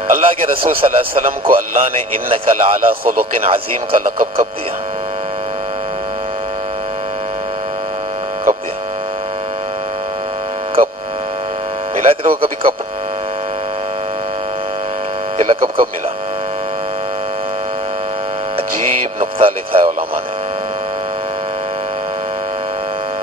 اللہ کے رسول صلی اللہ علیہ وسلم کو اللہ نے انک لعلی خلق عظیم کا لقب کب دیا؟ کب دیا؟ کب ملا تیرے کو؟ کبھی کب یہ لقب کب ملا؟ عجیب نقطہ لکھا ہے علماء نے۔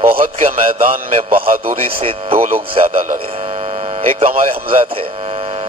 احد کے میدان میں بہادری سے دو لوگ زیادہ لڑے، ایک تو ہمارے حمزہ تھے،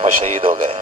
وہ شہید ہو گئے۔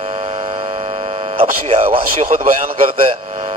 وحشی خود بیان کرتا ہے،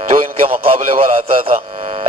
جو ان کے مقابلے پر آتا تھا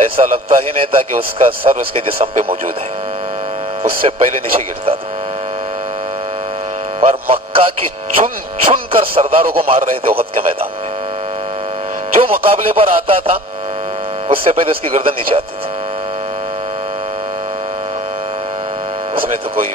ایسا لگتا ہی نہیں تھا کہ اس کا سر اس کے جسم پہ موجود ہے، اس سے پہلے نیچے گرتا تھا۔ اور مکہ کی چن چن کر سرداروں کو مار رہے تھے احد کے میدان میں، جو مقابلے پر آتا تھا اس سے پہلے اس کی گردن نیچے آتی تھی۔ اس میں تو کوئی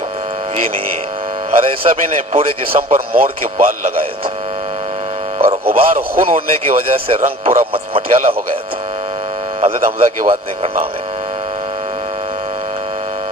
یہ نہیں ہے، اور ایسا بھی نہیں، پورے جسم پر مور کے بال لگائے تھے اور غبار خون اڑنے کی وجہ سے رنگ پورا مٹیالہ ہو گیا تھا۔ حضرت حمزہ کی بات نہیں کرنا ہمیں۔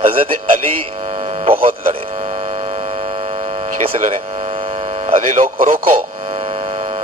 حضرت علی بہت لڑے، کیسے لڑے؟ علی لوگ روکو،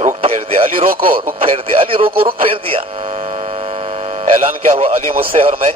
رک پھیر دیا، علی روکو، رک پھیر دیا، علی روکو، رک پھیر دیا۔ اعلان کیا ہوا؟ علی مجھ سے اور میں،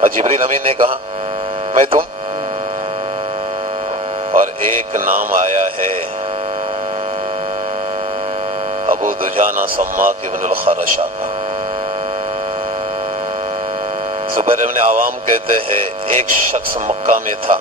اور جبریل امین نے کہا میں تم، اور ایک نام آیا ہے ابو دجانہ سماک ابن الخرشہ کا۔ زبیر ابن عوام کہتے ہیں ایک شخص مکہ میں تھا،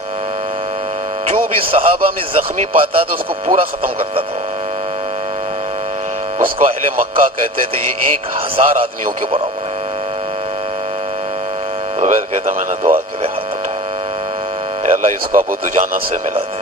جو بھی صحابہ میں زخمی پاتا تھا اس کو پورا ختم کرتا تھا۔ اس کو اہل مکہ کہتے تھے یہ 1000 آدمیوں کے برابر ہے۔ زبیر کہتا میں نے دعا کے لیے ہاتھ اٹھایا، اے اللہ اس کو ابو دجانہ سے ملا دے۔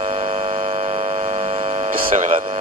کس سے ملا دے؟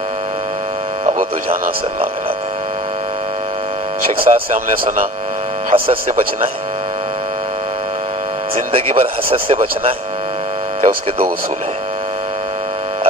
ابو دجانہ سے اللہ ملا دے۔ شیخ صاحب سے ہم نے سنا حسد سے بچنا ہے، زندگی بھر حسد سے بچنا ہے، کہ اس کے 2 اصول ہیں۔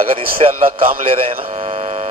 اگر اس سے اللہ کام لے رہے ہیں نا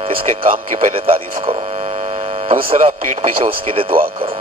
تو اس کے کام کی پہلے تعریف کرو، دوسرا پیٹھ پیچھے اس کے لیے دعا کرو،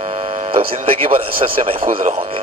تو زندگی بھر حسد سے محفوظ رہو گے،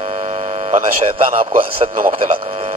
ورنہ شیطان آپ کو حسد میں مبتلا کر دے گا۔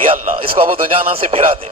یا اللہ اس کو ابو دجانہ سے پھرا دے۔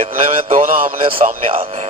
اتنے میں دونوں آمنے سامنے آ گئے۔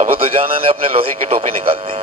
ابو دجانہ نے اپنے لوہے کی ٹوپی نکال دی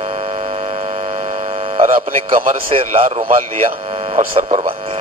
اور اپنی کمر سے لال رومال لیا اور سر پر باندھ دیا۔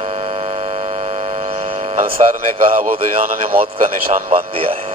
انصار نے کہا ابو دجانہ نے موت کا نشان باندھ دیا ہے،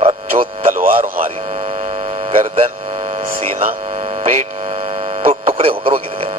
اور جو تلوار ماری گردن، سینہ، پیٹ تو ٹکڑے ہو کر وہ گر گئے۔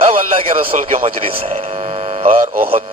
اب اللہ کے رسول کی مجلس ہے اور احد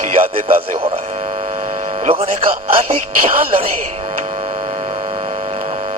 کی یادیں تازہ ہو رہا ہے۔ لوگوں نے کہا علی کیا لڑے؟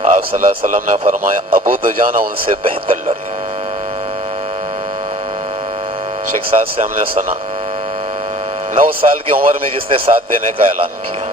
آپ صلی اللہ علیہ وسلم نے فرمایا ابو دجانہ ان سے بہتر لڑے۔ شیخ صاحب سے ہم نے سنا 9 سال کی عمر میں جس نے ساتھ دینے کا اعلان کیا،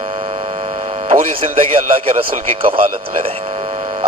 پوری زندگی اللہ کے رسول کی کفالت میں رہے،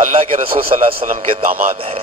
اللہ کے رسول صلی اللہ علیہ وسلم کے داماد ہے،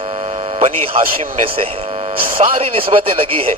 بنی ہاشم میں سے ہے، ساری نسبتیں لگی ہے،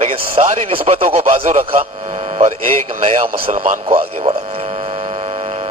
لیکن ساری نسبتوں کو بازو رکھا اور ایک نیا مسلمان کو آگے بڑھا دیا۔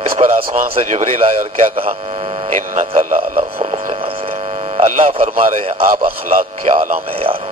اس پر آسمان سے جبریل آئے اور کیا کہا؟ انک لعلی خلق عظیم۔ اللہ فرما رہے ہیں آپ اخلاق کے اعلیٰ معیار ہو۔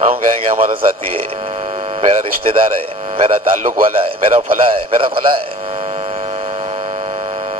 ہم کہیں گے ہمارا ساتھی ہے، میرا رشتہ دار ہے، میرا تعلق والا ہے، میرا فلاں ہے، میرا فلاں ہے،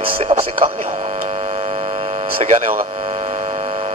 اس سے اب سے کام نہیں ہوگا۔ اس سے کیا نہیں ہوگا؟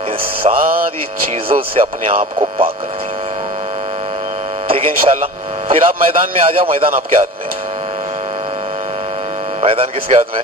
ان ساری چیزوں سے اپنے آپ کو پاک رکھیں گے، ٹھیک ہے انشاءاللہ۔ پھر آپ میدان میں آ جاؤ، میدان آپ کے ہاتھ میں ہے۔ میدان کس کے ہاتھ میں؟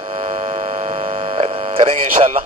کریں گے انشاءاللہ۔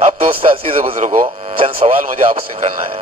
اب دوست عزیز بزرگوں، چند سوال مجھے آپ سے کرنا ہے۔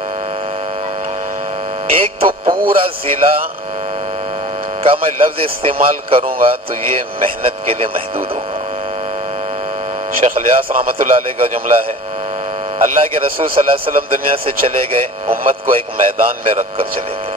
ایک تو پورا ضلع کا میں لفظ استعمال کروں گا تو یہ محنت کے لیے محدود ہوگا۔ شیخ الیاس رحمۃ اللہ علیہ کا جملہ ہے، اللہ کے رسول صلی اللہ علیہ وسلم دنیا سے چلے گئے، امت کو ایک میدان میں رکھ کر چلے گئے،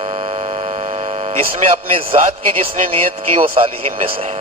اس میں اپنے ذات کی جس نے نیت کی وہ صالحین میں سے ہے،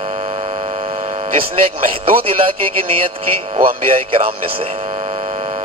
جس نے ایک محدود علاقے کی نیت کی وہ انبیاء کرام میں سے ہے،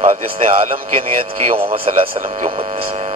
اور جس نے عالم کی نیت کی وہ محمد صلی اللہ علیہ وسلم کی امت میں سے ہے۔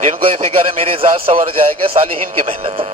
جن کو یہ فکر ہے میری ذات سنور جائے گا، صالحین کی محنت ہے۔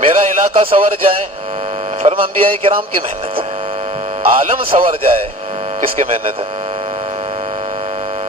میرا علاقہ سنور جائے، فرما انبیاء کرام کی محنت ہے۔ عالم سنور جائے، کس کی محنت ہے؟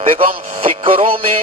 دیکھو ہم فکروں میں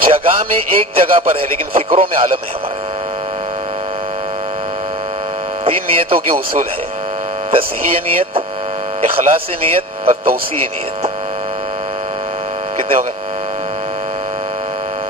جگہ میں ایک جگہ پر ہے، لیکن فکروں میں عالم ہے ہمارے۔ 3 نیتوں کے اصول ہے، تصحیح نیت، اخلاص نیت اور توسیع نیت۔ کتنے ہو گئے؟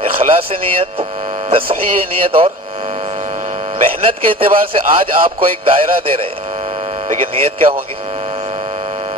اخلاص نیت، تصحیح نیت اور محنت کے اعتبار سے آج آپ کو ایک دائرہ دے رہے ہیں، لیکن نیت کیا ہوگی؟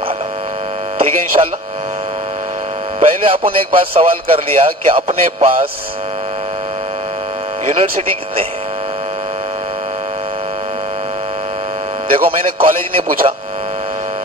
عالم۔ ٹھیک ہے انشاءاللہ۔ پہلے آپ نے ایک بات سوال کر لیا کہ اپنے پاس یونیورسٹی کتنے ہیں؟ دیکھو میں نے کالج نہیں پوچھا،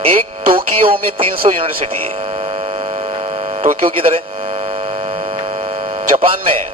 ایک ٹوکیو میں 300 یونیورسٹی ہے۔ ٹوکیو کدھر ہے؟ جاپان میں ہے۔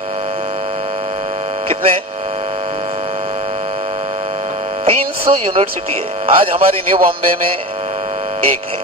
کتنے ہیں؟ 300 یونیورسٹی ہے۔ آج ہماری نیو بامبے میں ایک ہے۔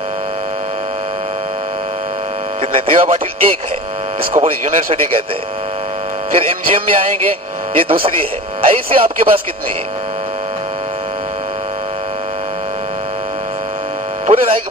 کتنے؟ دیوا پاٹل ایک ہے، اس کو پوری یونیورسٹی کہتے ہیں۔ پھر ایم جی ایم میں آئیں گے، یہ دوسری ہے۔ ایسے آپ کے پاس کتنی ہے؟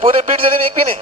پورے پیٹ ضلع میں ایک بھی نہیں۔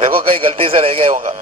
دیکھو کئی غلطی سے رہ گئے ہوں گا،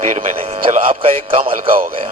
بھیڑ میں نہیں۔ چلو آپ کا ایک کام ہلکا ہو گیا۔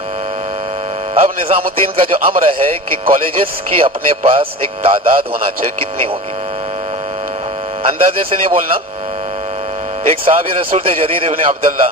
اب نظام الدین کا جو امر ہے کہ کالجز کی اپنے پاس ایک تعداد ہونا چاہیے، کتنی ہوگی؟ اندازے سے نہیں بولنا۔ ایک صحابی رسول تھے جریر ابن عبداللہ،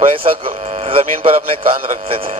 وہ ایسا زمین پر اپنے کان رکھتے تھے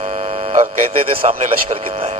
اور کہتے تھے سامنے لشکر کتنا ہے۔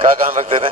کیا کان رکھتے تھے؟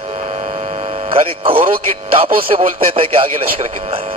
خالی گھوڑوں کی ٹاپوں سے بولتے تھے کہ آگے لشکر کتنا ہے۔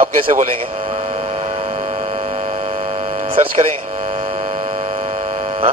آپ کیسے بولیں گے؟ سرچ کریں گے؟ ہاں؟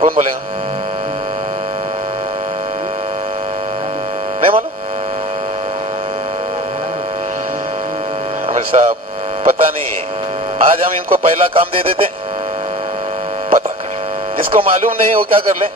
کون بولے گا؟ نہیں معلوم؟ عامر صاحب پتہ نہیں ہے، آج ہم ان کو پہلا کام دے دیتے، پتہ کر، جس کو معلوم نہیں وہ کیا کر لیں؟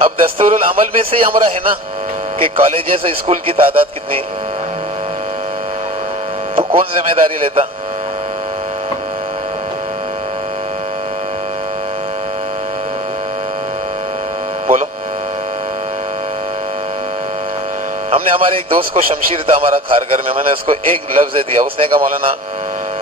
اب دستور العمل میں سے ہی ہمارا ہے نا کہ کالجز اور اسکول کی تعداد کتنی ہے، تو کون ذمہ داری لیتا؟ بولو. ہم نے ہمارے ایک دوست کو، شمشیر تھا ہمارا کھارگھر میں نے اس کو ایک لفظ دیا، اس نے کہا مولانا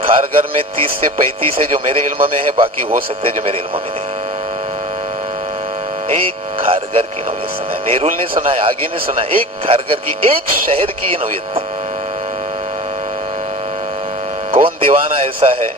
کھارگھر میں 30 سے 35 ہے جو میرے علم میں ہے، باقی ہو سکتے جو میرے علم میں نہیں. ایک کھارگھر کی نوعیت سنا ہے، نیرول نہیں سنا ہے، آگے نہیں سنا ہے، ایک کھارگھر کی، ایک شہر کی یہ نوعیت تھی. کون دیوانہ ایسا ہے؟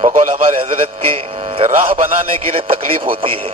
بقول ہمارے حضرت کی راہ بنانے کے لیے تکلیف ہوتی ہے،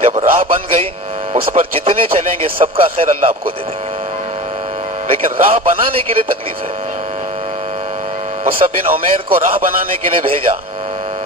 جب راہ بن گئی اس پر جتنے چلیں گے سب کا خیر اللہ آپ کو دے دیں گے، لیکن راہ بنانے کے لیے تکلیف ہے. مصعب بن عمیر کو راہ بنانے کے لیے بھیجا،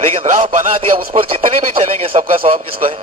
لیکن راہ بنا دیا، اس پر جتنے بھی چلیں گے سب کا ثواب کس کو ہے؟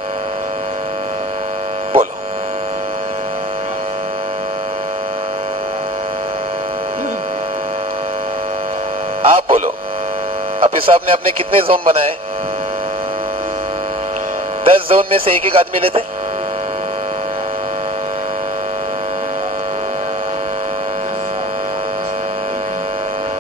بولو. آپ بولو. حافظ صاحب نے اپنے کتنے زون بنائے؟ 10 زون میں سے ایک ایک آدمی لیتے.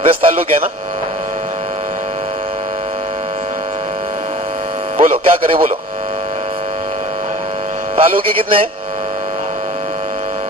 دس تعلق ہے نا؟ بولو کیا کرے، بولو. تعلق کے کتنے ہیں؟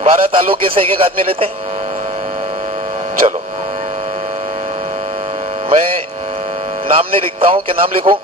12 تعلق کے سے ایک ایک آدمی لیتے ہیں. چلو میں نام نہیں لکھتا ہوں کہ نام لکھوں؟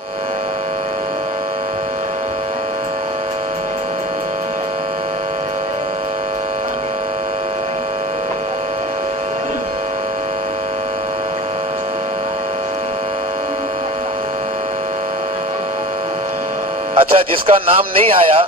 اچھا جس کا نام نہیں آیا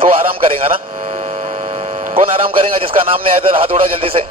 تو آرام کرے گا نا؟ کون آرام کرے گا جس کا نام نہیں آیا؟ ہاتھ اڑا جلدی سے.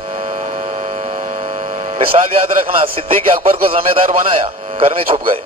مثال یاد رکھنا، صدیق اکبر کو ذمہ دار بنایا، گھر میں چھپ گئے.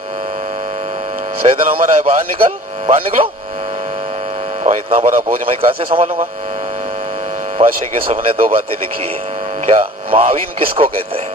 سیدنا عمر آئے، باہر نکلو. اور اتنا بڑا بوجھ میں کہاں سے سنبھالوں گا؟ بادشاہ کے سب نے 2 باتیں لکھی ہے. کیا؟ معاون کس کو کہتے ہیں؟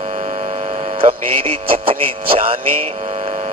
کہ میری جتنی جانی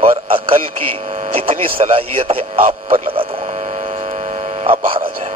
اور عقل کی جتنی صلاحیت ہے آپ پر لگا دوں گا، آپ باہر آ جائیں.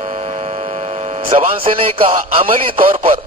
زبان سے نہیں کہا، عملی طور پر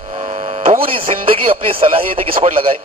پوری زندگی اپنی صلاحیت کس پر لگائی؟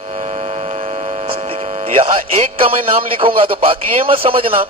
یہاں ایک کا میں نام لکھوں گا تو باقی یہ مت سمجھنا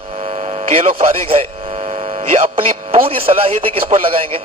کہ یہ لوگ فارغ ہے، یہ اپنی پوری صلاحیتیں کس پر لگائیں گے؟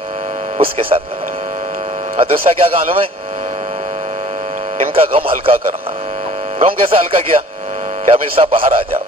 اس کے ساتھ لگائیں. اور دوسرا کیا معلوم ہے؟ ان کا غم ہلکا کرنا. غم کیسے ہلکا کیا؟ کہ امیر صاحب باہر آ جاؤ.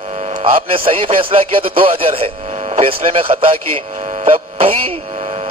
آپ نے صحیح فیصلہ کیا تو 2 اجر ہے، فیصلے میں خطا کی تب بھی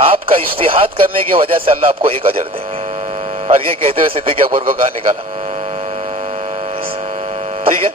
آپ کا اجتہاد کرنے کی وجہ سے اللہ آپ کو 1 اجر دیں گے. اور یہ کہتے ہوئے صدیق اکبر کو کہاں نکالا؟ ٹھیک ہے.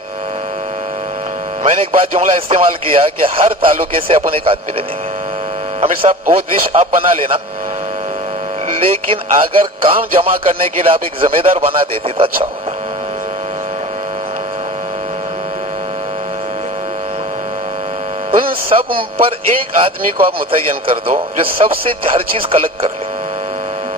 میں نے ایک بات جملہ استعمال کیا کہ ہر تعلقے سے اپنے ایک آدمی لے لیں گے. امیر صاحب وہ ڈش آپ بنا لینا، لیکن اگر کام جمع کرنے کے لیے آپ ایک ذمہ دار بنا دیتے تو اچھا ہوتا. ان سب پر ایک آدمی کو آپ متعین کر دو جو سب سے ہر چیز کلیکٹ کر لے.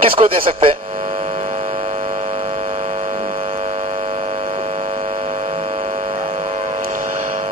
کس کو دے سکتے ہیں؟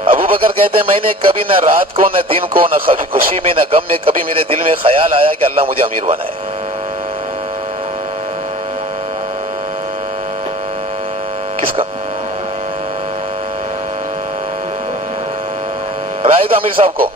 ابو بکر کہتے ہیں میں نے کبھی نہ رات کو نہ دن کو نہ خوشی میں نہ غم میں کبھی میرے دل میں خیال آیا کہ اللہ مجھے امیر بنائے. کس کا رائے دو امیر صاحب کو؟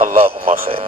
اللہم خیر.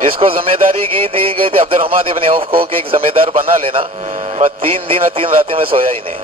جس کو ذمہ داری کی دی گئی تھی عبد الرحمن ابن عوف کو کہ ایک ذمہ دار بنا لینا، میں 3 دن اور 3 راتیں میں سویا ہی نہیں.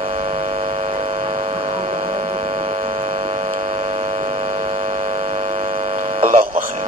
اللہم خیر.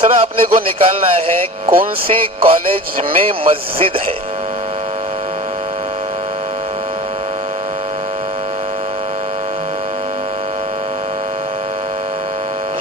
دوسرا اپنے کو نکالنا ہے کون سی کالج میں مسجد ہے.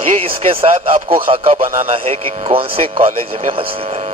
یہ اس کے ساتھ آپ کو خاکہ بنانا ہے کہ کون سے کالج میں مسجد ہے.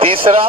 تیسرا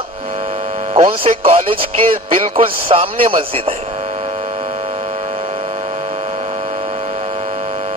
کون سے کالج کے بالکل سامنے مسجد ہے.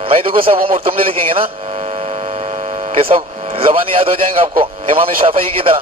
میں دیکھو سب عمر تم نے لکھیں گے نا کہ سب زبان یاد ہو جائیں گے آپ کو امام شافعی کی طرح.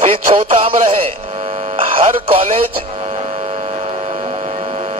پھر چوتھا امر ہے ہر کالج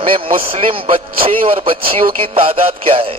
میں مسلم بچے اور بچیوں کی تعداد کیا ہے.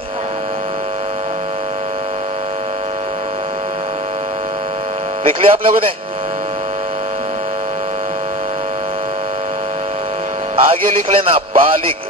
لکھ لیا آپ لوگوں نے؟ آگے لکھ لینا بالغ.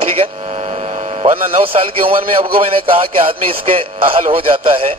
ٹھیک ہے، ورنہ 9 سال کی عمر میں اب کو میں نے کہا کہ آدمی اس کے اہل ہو جاتا ہے.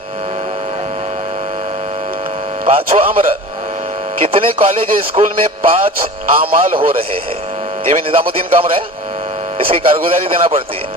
پانچواں امر کتنے کالج اسکول میں 5 اعمال ہو رہے ہیں. یہ بھی نظام الدین کا امر ہے، اس کی کارگزاری دینا پڑتی ہے.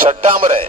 چھٹا امر ہے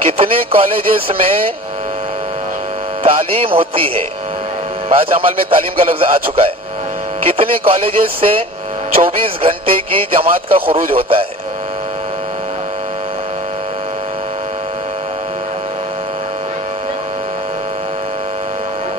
کتنے کالجز میں تعلیم ہوتی ہے. 5 اعمال میں تعلیم کا لفظ آ چکا ہے. کتنے کالجز سے 24 گھنٹے کی جماعت کا خروج ہوتا ہے.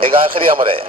ایک آخری امر ہے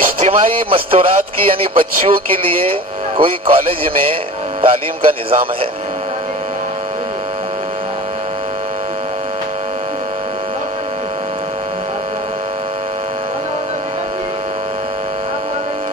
اجتماعی مستورات کی یعنی بچیوں کے لیے کوئی کالج میں تعلیم کا نظام ہے.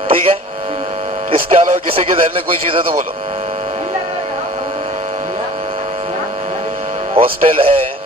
ٹھیک ہے، اس کے علاوہ کسی کے ذہن میں کوئی چیز ہے تو بولو. ہاسٹل ہے،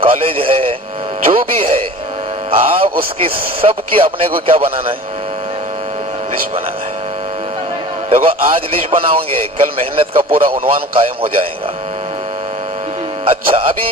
کالج ہے، جو بھی ہے آپ اس کی سب کی اپنے کو کیا بنانا ہے؟ لسٹ بنانا ہے. دیکھو آج لسٹ بناؤں گے، کل محنت کا پورا عنوان قائم ہو جائے گا. اچھا، ابھی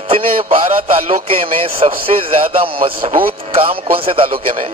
اتنے 12 تعلقے میں سب سے زیادہ مضبوط کام کون سے تعلقے میں؟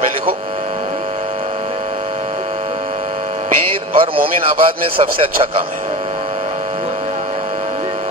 میں لکھو پیر اور مومن آباد میں سب سے اچھا کام ہے.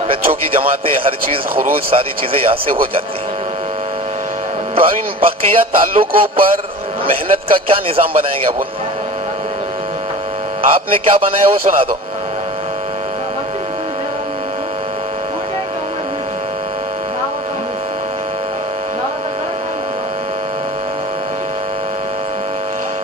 بچوں کی جماعتیں، ہر چیز، خروج، ساری چیزیں یہاں سے ہو جاتی ہیں. تو ہم ان بقیہ تعلقوں پر محنت کا کیا نظام بنائیں گے؟ ابو آپ نے کیا بنایا وہ سنا دو.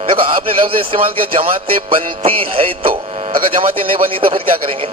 دیکھو آپ نے لفظ استعمال کیا جماعتیں بنتی ہے، تو اگر جماعتیں نہیں بنی تو پھر کیا کریں گے؟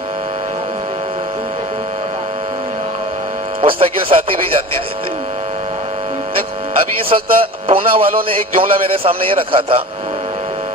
مستقل ساتھی بھی جاتے رہتے. دیکھو ابھی اس وقت پونا والوں نے ایک جملہ میرے سامنے یہ رکھا تھا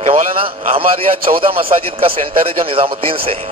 کہ مولانا ہمارے یہاں 14 مساجد کا سینٹر ہے جو نظام الدین سے ہے،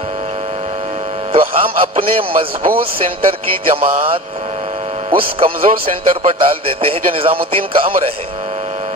تو ہم اپنے مضبوط سینٹر کی جماعت اس کمزور سینٹر پر ڈال دیتے ہیں جو نظام الدین کا امر ہے.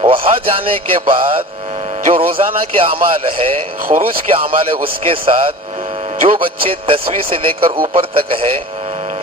وہاں جانے کے بعد جو روزانہ کے اعمال ہے، خروج کے اعمال ہے، اس کے ساتھ جو بچے 10ویں سے لے کر اوپر تک ہے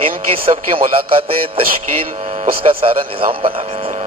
ان کی سب کی ملاقاتیں، تشکیل، اس کا سارا نظام بنا لیتے ہیں.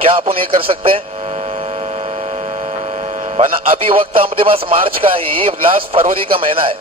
کیا آپ یہ کر سکتے ہیں؟ ورنہ ابھی وقت ہمارے پاس مارچ کا ہے، یہ لاسٹ فروری کا مہینہ ہے،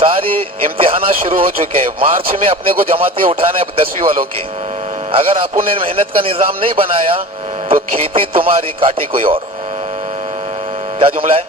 ساری امتحانات شروع ہو چکے ہیں. مارچ میں اپنے کو جماعتیں اٹھانا ہے 10ویں والوں کی. اگر آپ نے محنت کا نظام نہیں بنایا تو کھیتی تمہاری، کاٹی کوئی اور. کیا جملہ ہے؟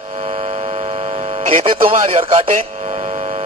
کھیتی تمہاری اور کاٹے.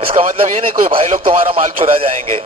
اس کا مطلب یہ نہیں کوئی بھائی لوگ تمہارا مال چرا جائیں گے.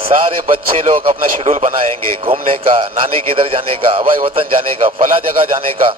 سارے بچے لوگ اپنا شیڈول بنائیں گے، گھومنے کا، نانی کے ادھر جانے کا، ہوائی وطن جانے کا، فلاں جگہ جانے کا،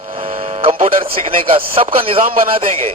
کمپیوٹر سیکھنے کا، سب کا نظام بنا دیں گے.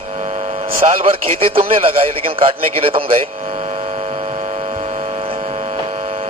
سال بھر کھیتی تم نے لگائی لیکن کاٹنے کے لیے تم گئے.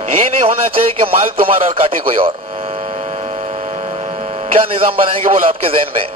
یہ نہیں ہونا چاہیے کہ مال تمہارا اور کاٹے کوئی اور. کیا نظام بنائیں گے بولو آپ کے ذہن میں؟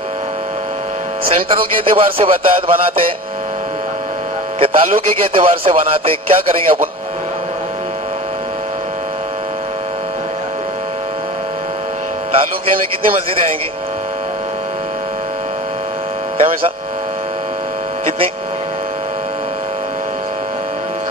سینٹروں کے اعتبار سے بناتے کہ تعلقے کے اعتبار سے بناتے؟ کیا کریں گے اپن؟ تعلقے میں کتنی مسجدیں آئیں گی؟ کیا میرا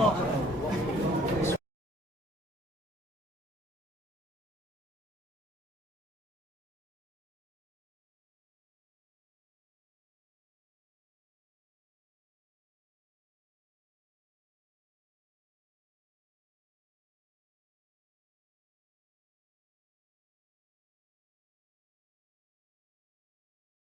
Allah.